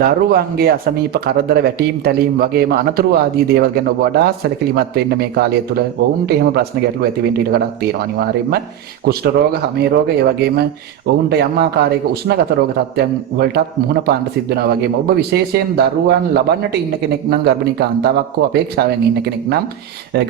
දරුවන්ගේ අසනීප කරදර වැටීම් තැලීම් වගේම අනතුරු ආදී දේවල් ගැන ඔබ වඩා සැලකිලිමත් වෙන්න මේ කාලය තුල ඔවුන්ට එහෙම ප්‍රශ්න ගැටලු ඇති වෙන්න ඉඩ කඩක් තියෙනවා අනිවාර්යයෙන්ම. කුෂ්ඨ රෝග, හමේ රෝග, ඒ වගේම ඔවුන්ට යම් ආකාරයක උෂ්ණගත රෝග තත්ත්වයන් වලටත් මුහුණ පාන්න සිද්ධ වෙනවා. වගේම ඔබ විශේෂයෙන් දරුවන් ලබන්නට ඉන්න කෙනෙක් නම් ගර්භණී කාන්තාවක් හෝ අපේක්ෂාවෙන් ඉන්න කෙනෙක් නම්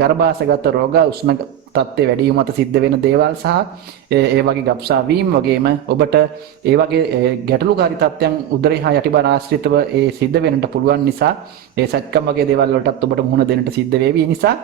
ගර්භාෂගත රෝග, උෂ්ණ තත්ත්වය වැඩි වීම මත සිද්ධ වෙන දේවල් සහ ඒ වගේ ගබ්සා වීම වගේම ඔබට ඒ වගේ ගැටලුකාරී තත්ත්වයන් උදරේ හා යටිබර ආශ්‍රිතව ඒ සිද්ධ වෙන්නට පුළුවන් නිසා ඒ සත්කම් වගේ දේවල් වලටත් ඔබට මුහුණ දෙන්නට සිද්ධ වේවි. ඒ නිසා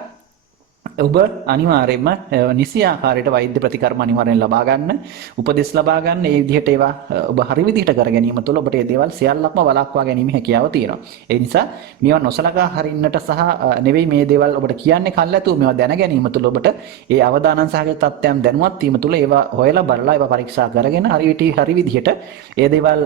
ඔබ අනිවාර්යයෙන්ම නිසි ආකාරයට වෛද්‍ය ප්‍රතිකර්ම අනිවාර්යෙන් ලබා ගන්න, උපදෙස් ලබා ගන්න. ඒ විදිහට ඒවා ඔබ හරි විදිහට කර ගැනීම තුළ ඔබට මේ දේවල් සියල්ලක්ම වළක්වා ගැනීම හැකියාව තියෙනවා. ඒ නිසා මේවා නොසලකා හරින්නට සහ නෙවෙයි මේ දේවල් ඔබට කියන්නේ කල්ැතුව මේවා දැන ගැනීම තුළ ඔබට ඒ අවදානන් සහගත තත්ත්වයන් දැනුවත් වීම තුළ ඒවා හොයලා බලලා ඒවා පරීක්ෂා කරගෙන හරි විදිහට ඒ දේවල්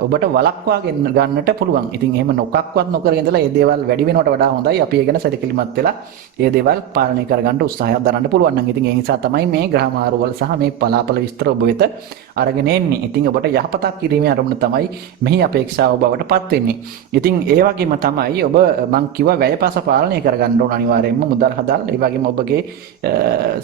ඔබට වළක්වා ගන්නට පුළුවන්. ඉතින් එහෙම නොකක්වත් නොකර ඉඳලා මේ දේවල් වැඩි වෙනවට වඩා හොඳයි අපි ඒ ගැන සැලකිලිමත් වෙලා ඒ දේවල් පාලනය කරගන්න උත්සාහයක් දරන්න පුළුවන් නම්. ඉතින් ඒ නිසා තමයි මේ ග්‍රහ මාරුවල සහ මේ පලාපල විස්තර ඔබ වෙත අරගෙන එන්නේ. ඉතින් ඔබට යහපතක් කිරීමේ අරමුණ තමයි මෙහි අපේක්ෂාව බවට පත් වෙන්නේ. ඉතින් ඒ වගේම තමයි ඔබ මං කිව්වා වැයපස පාලනය කරගන්න ඕන අනිවාර්යයෙන්ම මුදල් හදල්. ඒ වගේම ඔබගේ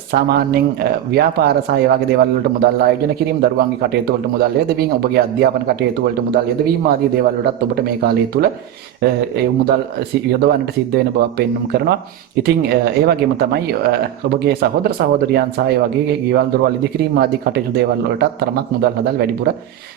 සාමාන්‍යයෙන් ව්‍යාපාර සහ ඒ වගේ දේවල් වලට මුදල් ආයෝජන කිරීම, දරුවන්ගේ කටයුතු වලට මුදල් යොදවීම, ඔබගේ අධ්‍යාපන කටයුතු වලට මුදල් යොදවීම ආදී දේවල් වලටත් ඔබට මේ කාලය තුල ඒ මුදල් යොදවන්නට සිද්ධ වෙන බවක් පෙන්눔 කරනවා. ඉතින් ඒ වගේම තමයි ඔබගේ සහෝදර සහෝදරියන් සහ ඒ වගේ ගෙවල් දොරවල් ඉදිකිරීම ආදී කටයුතු දේවල් වලටත් තරමක් මුදල් හදල් වැඩිපුර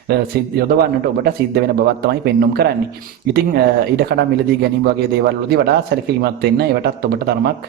යොදවන්නට ඔබට සිද්ධ වෙන බවක් තමයි පෙන්눔 කරන්නේ. ඉතින් ඉඩකඩ මිලදී ගැනීම වගේ දේවල් වලදී වඩා සැලකිලිමත් වෙන්න. ඒවටත් ඔබට තරමක්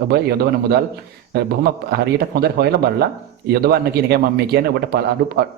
ඔබ යොදවන මුදල් බොහොම හරියට හොඳට හොයලා බලලා යොදවන්න කියන එකයි මම මේ කියන්නේ. ඔබට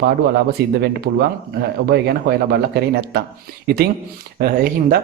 පාඩු අලාභ සිද්ධ වෙන්න පුළුවන්. ඔබ ඒ ගැන හොයලා බලලා කරේ නැත්තම්. ඉතින් ඒ හින්දා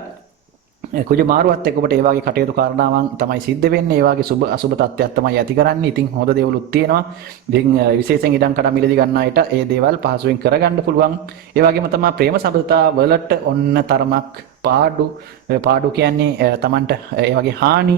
කුජ මාරුවත් එක්ක ඔබට ඒ වගේ කටයුතු කාරණාවන් තමයි සිද්ධ වෙන්නේ. ඒ වගේ සුබ අසුබ තත්ත්වයක් තමයි ඇති කරන්නේ. ඉතින් හොඳ දේවලුත් තියෙනවා. ඉතින් විශේෂයෙන් ඉඩම් කඩම් මිලදී ගන්න අයට ඒ දේවල් පහසුවෙන් කරගන්න පුළුවන්. ඒ වගේම තමයි ප්‍රේම සම්බන්ධතා වලට ඔන්න තරමක් පාඩු කියන්නේ Tamanට ඒ වගේ හානි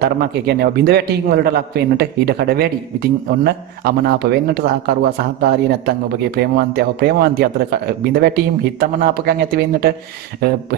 තරමක් ඒ කියන්නේ බිඳ වැටීම් වලට ලක් වෙන්නට ඉඩ කඩ වැඩි. ඉතින් ඔන්න අමනාප වෙන්නට සහකරුවා සහකාරිය නැත්තම් ඔබගේ ප්‍රේමවන්තයා හෝ ප්‍රේමවන්තිය අතර බිඳ වැටීම් හිත අමනාපකම් ඇති වෙන්නට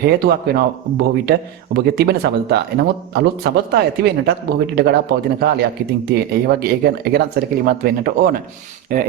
හේතුවක් වෙනවා බොහෝ විට ඔබගේ තිබෙන සබඳතා. එනමුත් අලුත් සබඳතා ඇති වෙන්නටත් බොහෝ විට ඉඩ කඩක් පවතින කාලයක්. ඉතින් ඒ වගේ ඒක ගැන සැලකිලිමත් වෙන්නට ඕන.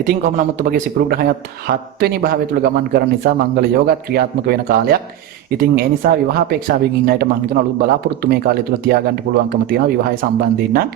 ඉතින් කොහොම නමුත් ඔබගේ සිකුරු ග්‍රහයත් 7 වෙනි භාවය තුල ගමන් කරන නිසා මංගල යෝගත් ක්‍රියාත්මක වෙන කාලයක්. ඉතින් ඒ නිසා විවාහ අපේක්ෂාවෙන් ඉන්න අයට මම හිතනවා අලුත් බලාපොරොත්තු මේ කාලය තුල තියාගන්න පුළුවන්කම තියෙනවා. විවාහය සම්බන්ධයෙන් නම්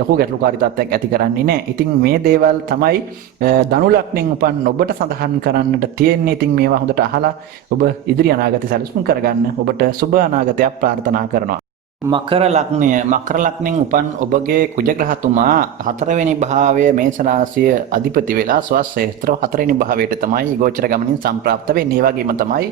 ලොකු ගැටලුකාරී තත්ත්වයක් ඇති කරන්නේ නැහැ. ඉතින් මේ දේවල් තමයි ධනු ලග්නෙන් උපන් ඔබට සඳහන් කරන්නට තියෙන්නේ. ඉතින් මේවා හොඳට අහලා ඔබ ඉදිරි අනාගතය සැලසුම් කරගන්න. ඔබට සුබ අනාගතයක් ප්‍රාර්ථනා කරනවා. මකර ලග්නෙන් උපන් ඔබගේ කුජග්‍රහතුමා 4 වෙනි භාවය මේෂ රාශිය අධිපති වෙලා ස්වක්ෂේත්‍ර 4 වෙනි භාවයට තමයි ගෝචර ගමනින් සම්ප්‍රාප්ත වෙන්නේ. ඒ වගේම තමයි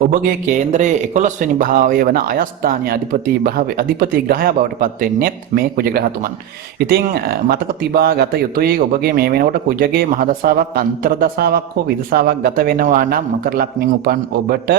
ඔබගේ කේන්ද්‍රයේ 11 වෙනි භාවය වන අයස්ථානීය අධිපති ග්‍රහයා බවට පත් වෙන්නේ මේ කුජග්‍රහතුමන්. ඉතින් මතක තිබා ගත යුතුයි ඔබගේ මේ වෙනකොට කුජගේ මහදසාවක් අන්තර්දසාවක් හෝ විදසාවක් ගත වෙනවා නම් මකර ලග්නෙන් උපන් ඔබට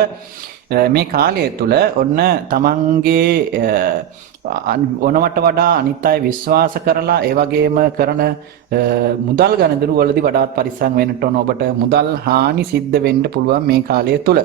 මේ කාලය තුල ඔන්න තමන්ගේ ඕනවට වඩා අනිත් අය විශ්වාස කරලා ඒ වගේම කරන මුදල් ගණදරු වලදී වඩාත් පරිස්සම් වෙන්නට ඕන. ඔබට මුදල් හානි සිද්ධ වෙන්න පුළුවන් මේ කාලය තුල.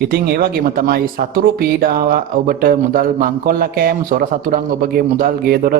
ඉතින් ඒ වගේම තමයි සතුරු පීඩාව ඔබට මුදල් මංකොල්ල කෑම සොර සතුරන් ඔබගේ මුදල් ගේදොර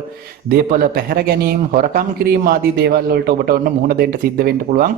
දීපල පැහැර ගැනීම හොරකම් කිරීම ආදී දේවල් වලට ඔබට ඔන්න මුහුණ දෙන්න සිද්ධ වෙන්න පුළුවන්.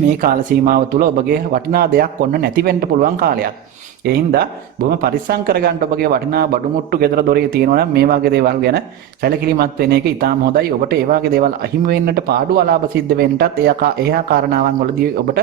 මේ කාල සීමාව තුල ඔබගේ වටිනා දෙයක් ඔන්න නැති වෙන්න පුළුවන් කාලයක්. ඒ හින්දා බොහොම පරිස්සම් කරගන්න ඔබගේ වටිනා බඩු මුට්ටු ගෙදර දොරේ තියෙනවා නම් මේ වගේ දේවල් ගැන සැලකිලිමත් වෙන එක ඉතාම හොඳයි. ඔබට ඒ වගේ දේවල් අහිමි වෙන්නට පාඩු අලාභ සිද්ධ වෙන්නටත් එහා කාරණාවන් වලදී ඔබට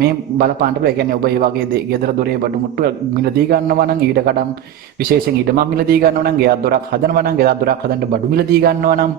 මේ බලපාන්න පුළුවන්. ඒ කියන්නේ ඔබ මේ වගේ ගෙදර දොරේ බඩු මුට්ටු මිලදී ගන්නවා නම් ඊට කඩම් විශේෂයෙන් ඉඩමක් මිලදී ගන්නවා නම් ගෙයක් දොරක් හදනවා නම් ගෙයක් දොරක් හදන්න බඩු මිලදී ගන්නවා නම්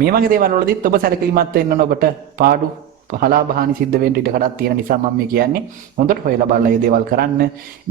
මේ වගේ දේවල් වලදීත් ඔබ සැලකිලිමත් වෙන්න ඕන. ඔබට පාඩු හලාභානි සිද්ධ වෙන්න ඉඩ කඩක් තියෙන නිසා මම මේ කියන්නේ හොඳට හොයලා බලලා මේ දේවල් කරන්න.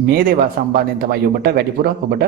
මේ දේවල් සම්බන්ධයෙන් තමයි ඔබට වැඩිපුර ඔබට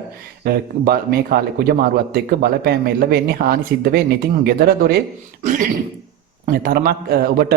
මේ කාලේ කුජ මාරුවත් එක්ක බලපෑම් එල්ල වෙන්නේ හානි සිද්ධ වෙන්නේ. ඉතින් ගෙදර දොරේ තරමක් ඔබට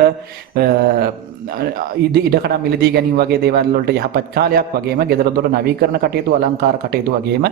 ඉඩකඩ මිලදී ගැනීම වගේ දේවල් වලට යහපත් කාලයක්. වගේම ගෙදර දොර නවීකරණ කටයුතු අලංකාර කටයුතු වගේම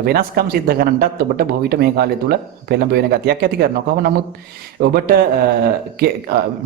වෙනස්කම් සිද්ධ කරන්නටත් ඔබට බොහෝ විට මේ කාලය තුල පෙළඹ වෙන ගතියක් ඇති කරනවා. කොහොම නමුත් ඔබට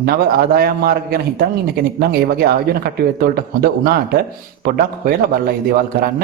නව ආදායම් මාර්ග ගැන හිතන් ඉන්න කෙනෙක් නම් ඒ වගේ ආයෝජන කටයුතු වලට හොඳ වුණාට පොඩ්ඩක් හොයලා බලලා මේ දේවල් කරන්න.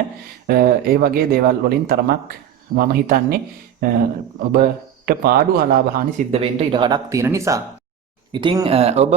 ඒ වගේ දේවල් වලින් තරමක් මම හිතන්නේ ඔබට පාඩු අලාභ හානි සිද්ධ වෙන්න ඉඩ කඩක් තියෙන නිසා. ඉතින් ඔබ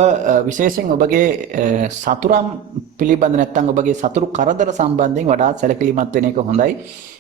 විශේෂයෙන් ඔබගේ සතුරම් පිළිබඳ නැත්නම් ඔබගේ සතුරු කරදර සම්බන්ධයෙන් වඩාත් සැලකිලිමත් වෙන එක හොඳයි.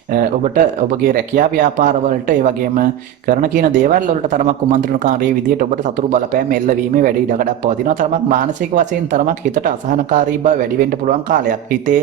ඔබට ඔබගේ රැකියා ව්‍යාපාර වලට ඒ වගේම කරන කියන දේවල් වලට තරමක් කුමන්ත්‍රණකාරී විදියට ඔබට සතුරු බලපෑම් එල්ලවීමේ වැඩි ඉඩකඩක් පවතිනවා. තරමක් මානසික වශයෙන් තරමක් හිතට අසහනකාරී බව වැඩි වෙන්න පුළුවන් කාලයක්. හිතේ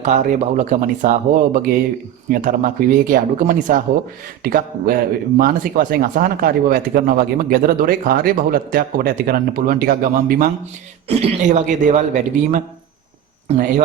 කාර්ය බහුලකම නිසා හෝ ඔබගේ තරමක් විවේකයේ අඩුකම නිසා හෝ ටිකක් මානසික වශයෙන් අසහනකාරී බව ඇති කරනවා. වගේම gedara dore කාර්ය බහුලත්වයක් ඔබට ඇති කරන්න පුළුවන්. ටිකක් ගමන් බිමන් ඒ වගේ දේවල් වැඩිවීම ඒ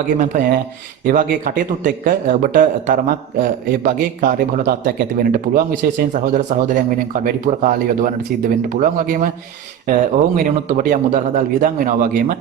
වගේ කටයුතුත් එක්ක ඔබට තරමක් ඒ වගේ කාර්යබහුල තත්ත්වයක් ඇති වෙන්නට පුළුවන්. විශේෂයෙන් සහෝදර සහෝදරයන් වෙනුවෙන් වැඩිපුර කාලය යොදවන්නට සිද්ධ වෙන්න පුළුවන්. වගේම ඔවුන් වෙනුනොත් ඔබට යම් මුදල් හදල් වියදම් වෙනවා. වගේම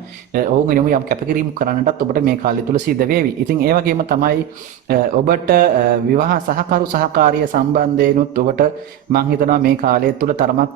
ඔවුන් වෙනුම යම් කැපකිරීම කරන්නටත් ඔබට මේ කාලය තුල සිද්ධ වේවි. ඉතින් ඒ වගේම තමයි ඔබට විවාහ සහකාරිය සම්බන්ධයෙන්ුත් ඔබට මම හිතනවා මේ කාලය තුල තරමක්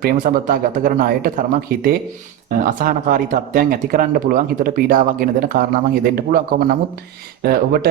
ප්‍රේම සම්බන්ධතා ගත කරන අයට තරමක් හිතේ අසහනකාරී තත්ත්වයන් ඇති කරන්න පුළුවන්. හිතට පීඩාවක් ගෙන දෙන කාරණාවන් යෙදෙන්න පුළුවන්. කොහොම නමුත් ඔබට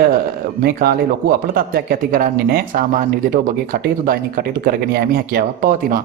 මේ කාලේ ලොකු අපල තත්ත්වයක් ඇති කරන්නේ නැහැ. සාමාන්‍ය විදිහට ඔබගේ කටයුතු දෛනික කටයුතු කරගෙන යෑමේ හැකියාවක් පවතිනවා.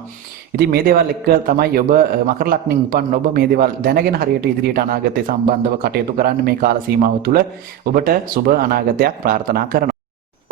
ඉතින් මේ දේවල් එක්ක තමයි ඔබ මකර ලග්නෙන් උපන් ඔබ මේ දේවල් දැනගෙන හරියට ඉදිරියට අනාගතය සම්බන්ධව කටයුතු කරන්න මේ කාල සීමාව තුළ ඔබට සුබ අනාගතයක් ප්‍රාර්ථනා කරනවා.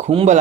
කුම්භ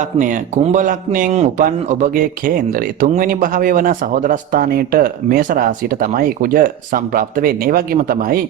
ලග්නයෙන් උපන් ඔබගේ කේන්දරේ තුන්වෙනි භාවය වන සහෝදරස්ථානයට මේෂ රාශියට තමයි කුජ සම්ප්‍රාප්ත වෙන්නේ. ඒ වගේම තමයි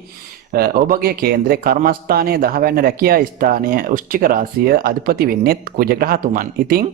ඔබගේ කේන්දරේ කර්මස්ථානයේ 10 වැනි රැකියා ස්ථානයේ වෘශ්චික රාශිය අධිපති වෙන්නේත් කුජ ග්‍රහතුමන්. ඉතින්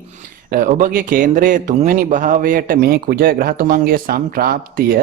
ඔබගේ කේන්දරයේ තුන්වෙනි භාවයට මේ කුජ ග්‍රහතුමන්ගේ සම්ප්‍රාප්තිය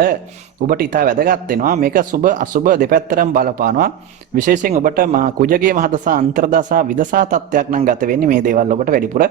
ඔබට ඉතා වැදගත් වෙනවා. මේක සුබ අසුබ දෙපැත්තරම බලපානවා. විශේෂයෙන් ඔබට කුජගේ මහදසා අන්තර්දසා විදසා තත්ත්වයක් නම් ගත වෙන්නේ මේ දේවල් ඔබට වැඩිපුර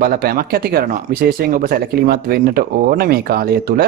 බලපෑමක් ඇති කරනවා. විශේෂයෙන් ඔබ සැලකිලිමත් වෙන්නට ඕන මේ කාලය තුල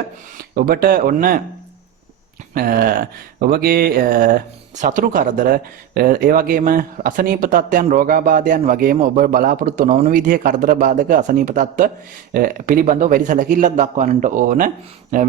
ඔබට ඔන්න ඔබගේ සතුරු කරදර ඒ වගේම අසනීප තත්ත්වයන් රෝගාබාධයන් වගේම ඔබ බලාපොරොත්තු නොවන විදිහේ කරදර බාධක අසනීප තත්ත්ව පිළිබඳව වැඩි සැලකිල්ලක් දක්වන්නට ඕන.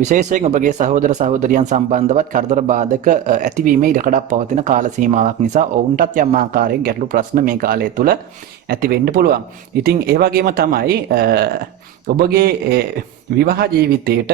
විශේෂයෙන් ඔබගේ සහෝදර සහෝදරියන් සම්බන්ධවත් කරදර බාධක ඇතිවීමේ ඉඩකඩක් පවතින කාල සීමාවක් නිසා ඔවුන්ටත් යම් ආකාරයක ගැටලු ප්‍රශ්න මේ කාලය තුල ඇති වෙන්න පුළුවන්. ඉතින් ඒ වගේම තමයි ඔබගේ විවාහ ජීවිතයේට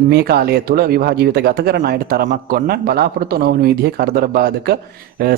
මේ කාලය තුල විවාහ ජීවිත ගත කරන අයට තරමක් ඔන්න බලාපොරොත්තු නොවන විදිහේ කරදර බාධක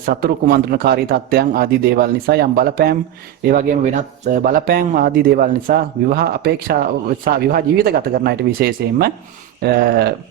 සතුරු කුමන්ත්‍රණකාරී තත්ත්වයන් ආදී දේවල් නිසා යම් බලපෑම් ඒ වගේම වෙනත් බලපෑම් ආදී දේවල් නිසා විවාහ අපේක්ෂා විවාහ ජීවිත ගත කරන අයට විශේෂයෙන්ම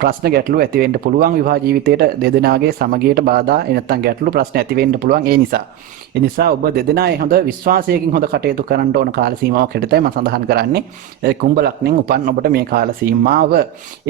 ප්‍රශ්න ගැටලු ඇති වෙන්න පුළුවන්. විවාහ ජීවිතයට දෙදෙනාගේ සමගියට බාධා නැත්නම් ගැටලු ප්‍රශ්න ඇති වෙන්න පුළුවන්. ඒ නිසා ඔබ දෙදෙනා හොඳ විශ්වාසයකින් හොඳ කටයුතු කරන්න ඕන කාල සීමාවක් හැටියටයි මම සඳහන් කරන්නේ කුම්භ ලග්නෙන් උපන් ඔබට මේ කාල සීමාව.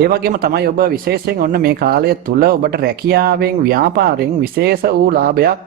ඒ වගේම තමයි ඔබ විශේෂයෙන් ඔන්න මේ කාලය තුල ඔබට රැකියාවෙන් ව්‍යාපාරයෙන් විශේෂ වූ ලාභයක්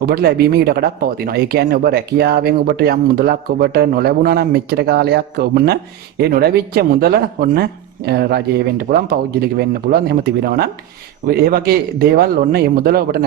ඔබට ලැබීමේ ඉඩකඩක් පවතිනවා. ඒ කියන්නේ ඔබ රැකියාවෙන් ඔබට යම් මුදලක් ඔබට නොලැබුණා නම් මෙච්චර කාලයක් ඔබන ඒ නොලැබිච්ච මුදල ඔන්න රජයේ වෙන්න පුළුවන්, පෞද්ගලික වෙන්න පුළුවන්. එහෙම තිබෙනවා නම් ඒ වගේ දේවල් ඔන්න මේ මුදල ඔබට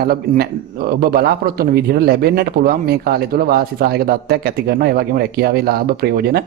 ඔබ බලාපොරොත්තු වන විදිහට ලැබෙන්නට පුළුවන් මේ කාලය තුල වාසි සහායක තත්ත්වයක් ඇති කරනවා. ඒ වගේම රැකියාවේ ලාභ ප්‍රයෝජන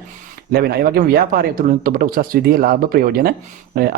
ලැබෙනවා. ඒ වගේම ව්‍යාපාරය තුලින් ඔබට උසස් විදිහේ ලාභ ප්‍රයෝජන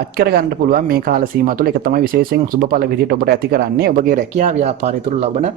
අත්කර ගන්න පුළුවන් මේ කාල සීමාව තුළ. ඒක තමයි විශේෂයෙන් සුබඵල විදිහට ඔබට ඇති කරන්නේ. ඔබගේ රැකියා ව්‍යාපාරය තුළ ලබන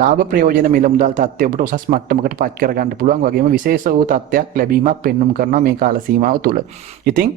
ලාභ ප්‍රයෝජන මිල මුදල් තත්ත්වය ඔබට උසස් මට්ටමකට පත් කර ගන්න පුළුවන්. වගේම විශේෂ වූ තත්ත්වයක් ලැබීමක් පෙන්눔 කරනවා මේ කාල සීමාව තුළ. ඉතින්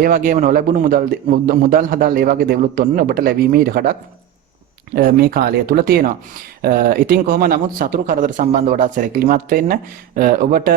ඒ වගේම නොලැබුණු මුදල් හදල් ඒ වගේ දේවලුත් ඔන්න ඔබට ලැබීමේ ඉඩකඩක් මේ කාලය තුල තියෙනවා. ඉතින් කොහොම නමුත් සතුරු කරදර සම්බන්ධ වඩාත් සැලකිලිමත් වෙන්න. ඔබට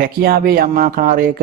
රැකියාවේ යම් ආකාරයක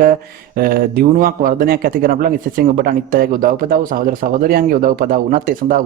දියුණුවක් වර්ධනයක් ඇති කරන්න පුළුවන්. විශේෂයෙන් ඔබට අනිත් අයගේ උදව්පදව් සහෝදර සහෝදරයන්ගේ උදව්පදව් වුණත් ඒ සඳහා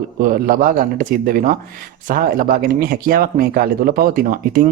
ලබා ගන්නට සිද්ධ වෙනවා. සහ ලබා ගැනීමේ හැකියාවක් මේ කාලය තුල පවතිනවා. ඉතින්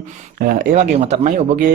ඒ වගේම තමයි ඔබගේ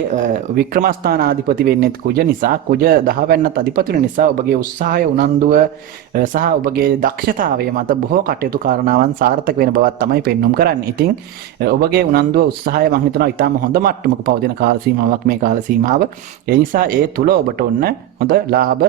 වික්‍රමස්ථාන ආධිපති වෙන්නේ කුජ නිසා, කුජ 10 වෙන්නත් අධිපති වෙන නිසා ඔබගේ උත්සාහය උනන්දුව සහ ඔබගේ දක්ෂතාවය මත බොහෝ කටයුතු කාරණාවන් සාර්ථක වෙන බවක් තමයි පෙන්눔 කරන්නේ. ඉතින් ඔබගේ උනන්දුව උත්සාහය මම හිතනවා ඊටම හොඳ මට්ටමක පවතින කාල සීමාවක් මේ කාල සීමාව. ඒ නිසා ඒ තුල ඔබට ඔන්න හොඳ ලාභ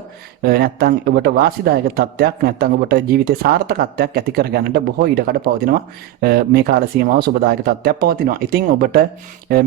නැත්නම් ඔබට වාසිදායක තත්ත්වයක් නැත්නම් ඔබට ජීවිතේ සාර්ථකත්වයක් ඇති කර ගන්නට බොහෝ ඉඩකඩ පවතිනවා. මේ කාල සීමාව සුබදායක තත්ත්වයක් පවතිනවා. ඉතින් ඔබට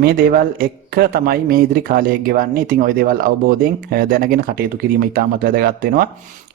මේ දේවල් එක්ක තමයි මේ ඉදිරි කාලය ගෙවන්නේ. ඉතින් ওই දේවල් අවබෝධයෙන් දැනගෙන කටයුතු කිරීම ඉතාමත් වැදගත් වෙනවා.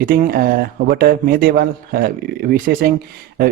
ඉතින් ඔබට මේ දේවල් විශේෂයෙන්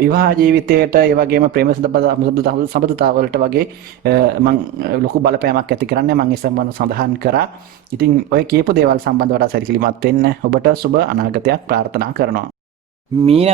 විවාහ ජීවිතයට ඒ වගේම ප්‍රේම සම්බන්ධතාවලට වගේ මම ලොකු බලපෑමක් ඇති කරන්නේ මම ඒ සම්බන්ධව සඳහන් කරා. ඉතින් ඔය කියපු දේවල් සම්බන්ධව වඩා සැලකිලිමත් වෙන්න ඔබට සුබ අනාගතයක් ප්‍රාර්ථනා කරනවා. මීන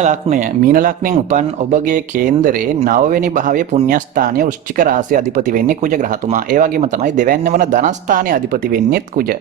ලග්නයෙන් උපන් ඔබගේ කේන්දරේ 9 වෙනි භාවයේ පුණ්‍යස්ථානයේ වෘශ්චික රාශිය අධිපති වෙන්නේ කුජ ග්‍රහතුමා. ඒ වගේම තමයි දෙවැන්න වන ධනස්ථානයේ අධිපති වෙන්නේත් කුජ.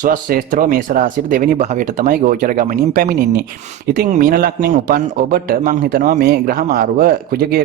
ස්වශේස්ත්‍රෝ මේෂ රාශියේ දෙවෙනි භාවයට තමයි ගෝචර ගමනින් පැමිණෙන්නේ. ඉතින් මීන ලග්නයෙන් උපන් ඔබට මම හිතනවා මේ ග්‍රහ මාරුව කුජගේ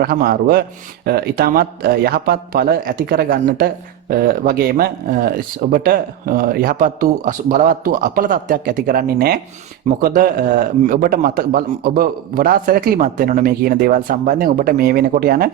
ග්‍රහ මාරුව ඊටමත් යහපත් ඵල ඇති කර ගන්නට වගේම ඔබට යහපත් වූ බලවත් වූ අපල තත්ත්වයක් ඇති කරන්නේ නැහැ. මොකද ඔබට ඔබ වඩා සැලකිලිමත් වෙන්න ඕන මේ කියන දේවල් සම්බන්ධයෙන්. ඔබට මේ වෙනකොට යන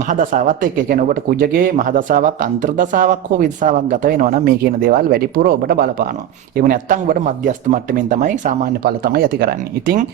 මහදසාවත් එක්ක, ඒ කියන්නේ ඔබට කුජගේ මහදසාවක් අන්තර්දසාවක් හෝ විදසාවක් ගත වෙනවා නම් මේ කියන දේවල් වැඩිපුර ඔබට බලපානවා. එහෙම නැත්නම් ඔබට මධ්‍යස්ථ මට්ටමින් තමයි සාමාන්‍ය ඵල තමයි ඇති කරන්නේ. ඉතින්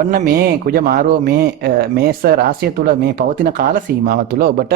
ඔන්න මේ කුජ මාරුව මේ මේෂ රාශිය තුල මේ පවතින කාල සීමාව තුල ඔබට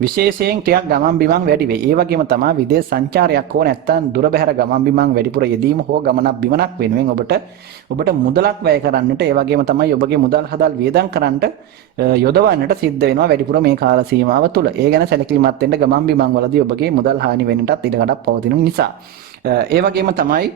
විශේෂයෙන් ටිකක් ගමන් බිමන් වැඩි වෙයි. ඒ වගේම තමයි විදේශ සංචාරයක් හෝ නැත්නම් දුර බැහැර ගමන් බිමන් වැඩිපුර යෙදීම හෝ ගමනක් බිමනක් වෙනුවෙන් ඔබට මුදලක් වැය කරන්නට, ඒ වගේම තමයි ඔබගේ මුදල් හදල් වියදම් කරන්නට යොදවන්නට සිද්ධ වෙනවා වැඩිපුර මේ කාල සීමාව තුළ. ඒ ගැන සැලකිලිමත් වෙන්න ගමන් බිමන් වලදී ඔබගේ මුදල් හානි වෙන්නටත් ඉඩකඩක් පවතින නිසා. ඒ වගේම තමයි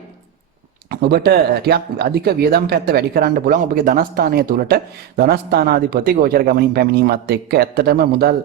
ඔබට ටිකක් අධික වියදම් පැත්ත වැඩි කරන්න පුළුවන් ඔබගේ ධනස්ථානය තුලට ධනස්ථානාධිපති ගෝචර ගමනින් පැමිණීමත් එක්ක ඇත්තටම මුදල්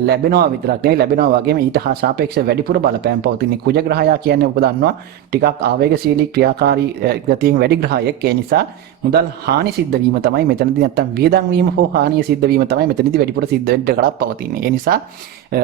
ලැබෙනවා විතරක් නෙවෙයි ලැබෙනවා වගේම ඊට හා සාපේක්ෂව වැඩිපුර බලපෑම් පවතින කුජ ග්‍රහයා කියන්නේ ඔබ දන්නවා ටිකක් ආවේගශීලී ක්‍රියාකාරී ගතියෙන් වැඩි ග්‍රහයෙක් ඒ නිසා මුදල් හානි සිද්ධ වීම තමයි මෙතනදී නැත්තම් වියදම් වීම හෝ හානිය සිද්ධ වීම තමයි මෙතනදී වැඩිපුර සිද්ධ වෙන්න කඩක් පවතින්නේ ඒ නිසා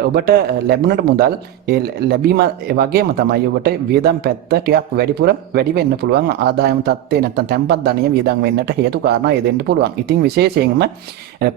ඔබට ලැබුණට මුදල් ඒ ලැබීම වගේම තමයි ඔබට වියදම් පැත්ත ටිකක් වැඩිපුර වැඩි වෙන්න පුළුවන් ආදායම තත්ත්වේ නැත්නම් තැන්පත් ධනය වියදම් වෙන්නට හේතු කාරණා යෙදෙන්න පුළුවන්. ඉතින් විශේෂයෙන්ම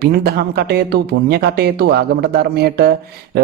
පින් දහම් කටයුතු, පුණ්‍ය කටයුතු, ආගමට ධර්මයට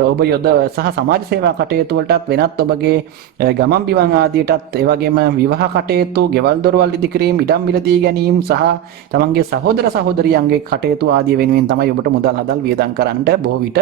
ඔබ යොද සහ සමාජ සේවා කටයුතු වලටත් වෙනත් ඔබගේ ගමන් බිමන් ආදියටත් ඒ වගේම විවාහ කටයුතු, ගෙවල් දොරවල් ඉදිකිරීම, ඉඩම් මිලදී ගැනීම සහ තමන්ගේ සහෝදර සහෝදරියන්ගේ කටයුතු ආදිය වෙනුවෙන් තමයි ඔබට මුදල් නදල් වියදම් කරන්නට බොහෝ විට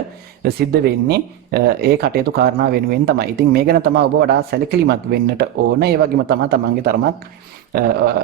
සිද්ධ වෙන්නේ. ඒ කටයුතු කාරණා වෙනුවෙන් තමයි. ඉතින් මේ ගැන තමයි ඔබ වඩා සැලකිලිමත් වෙන්නට ඕන. ඒ වගේම තමයි තමන්ගේ තරමක්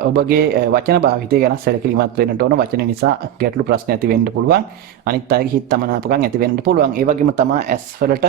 ඔබගේ වචන භාවිතය ගැන සැලකිලිමත් වෙන්නට ඕන. වචන නිසා ගැටලු ප්‍රශ්න ඇති වෙන්න පුළුවන්. අනිත් අයගේ හිත තමනාපකම් ඇති වෙන්න පුළුවන්. ඒ වගේම තමයි ඇස් වලට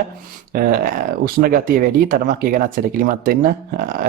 උෂ්ණ ගතිය වැඩි. තරමක් ඒ ගැනත් සැලකිලිමත් වෙන්න.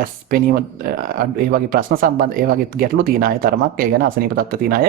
ඇස් පෙනීම ඒ වගේ ප්‍රශ්න සම්බන්ධ ඒ වගේ ගැටලු තියෙන අය තරමක් ඒ ගැන අසනීප තත්ත්ව තියෙන අය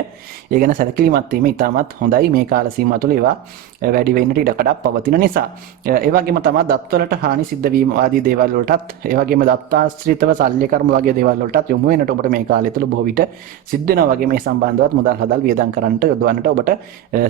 ඒ ගැන සැලකිලිමත් වීම ඉතාමත් හොඳයි. මේ කාල සීමාව තුළ ඒවා වැඩි වෙන්නට ඉඩකඩක් පවතින නිසා. ඒ වගේම තමයි දත්වලට හානි සිද්ධ වීම ආදී දේවල් වලටත් ඒ වගේම දත්තාශ්‍රිතව ශල්‍ය කර්ම වගේ දේවල් වලටත් යොමු වෙන්නට ඔබට මේ කාලය තුළ බොහෝ විට සිද්ධ වෙනවා වගේ මේ සම්බන්ධවත් මුදල් හදල් වියදම් කරන්නට යොදවන්නට ඔබට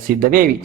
සිද්ධ වේවි.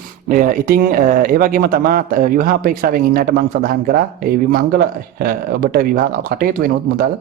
ඉතින් ඒ වගේම තමයි විවාහ අපේක්ෂාවෙන් ඉන්නට මම සඳහන් කරා ඒ මංගල ඔබට විවාහ කටයුතු වෙනොත් මුදල්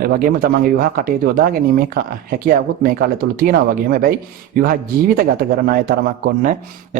වගේම තමන්ගේ විවාහ කටයුතු යොදා ගැනීමේ හැකියාවකුත් මේ කාලය තුළ තියෙනවා වගේම හැබැයි විවාහ ජීවිත ගත කරන අය තරමක් ඔන්න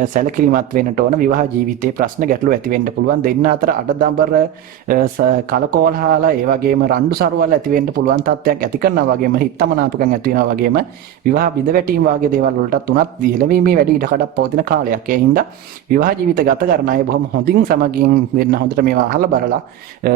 සැලකිලිමත් වෙන්නට ඕන. විවාහ ජීවිතයේ ප්‍රශ්න ගැටලු ඇති වෙන්න පුළුවන්. දෙන්න අතර අඩදබර කලකෝලහල ඒ වගේම රණ්ඩු සරුවල් ඇති වෙන්න පුළුවන් තත්ත්වයක් ඇති කරනවා වගේම හිතමනාපකම් ඇති වෙනවා වගේම විවාහ බිඳ වැටීම් වගේ දේවල් වලටත් උනත් දිලවීමේ වැඩි ඉඩකඩක් පවතින කාලයක්. ඒ හින්දා විවාහ ජීවිත ගත කරන අය බොහොම හොඳින් සමගින් වෙන්න හොඳට මේවා අහලා බලලා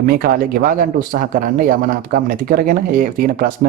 මේ කාලේ ගෙවා ගන්න උත්සාහ කරන්න යමනාපකම් නැති කරගෙන ඒ තියෙන ප්‍රශ්න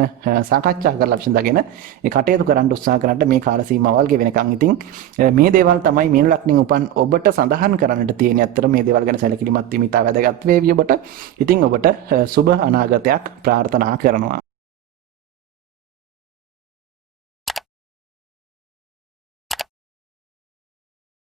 සාකච්ඡා කරලා විසඳගෙන ඒ කටයුතු කරන්න උත්සාහ කරන්න මේ කාල සීමාවල් ගෙවෙනකන්. ඉතින් මේ දේවල් තමයි මීන ලග්නෙන් උපන් ඔබට සඳහන් කරන්නට තියෙන. ඇත්තට මේ දේවල් ගැන සැලකිලිමත් වීම ඉතා වැදගත් වේවි ඔබට. ඉතින් ඔබට සුබ අනාගතයක් ප්‍රාර්ථනා කරනවා.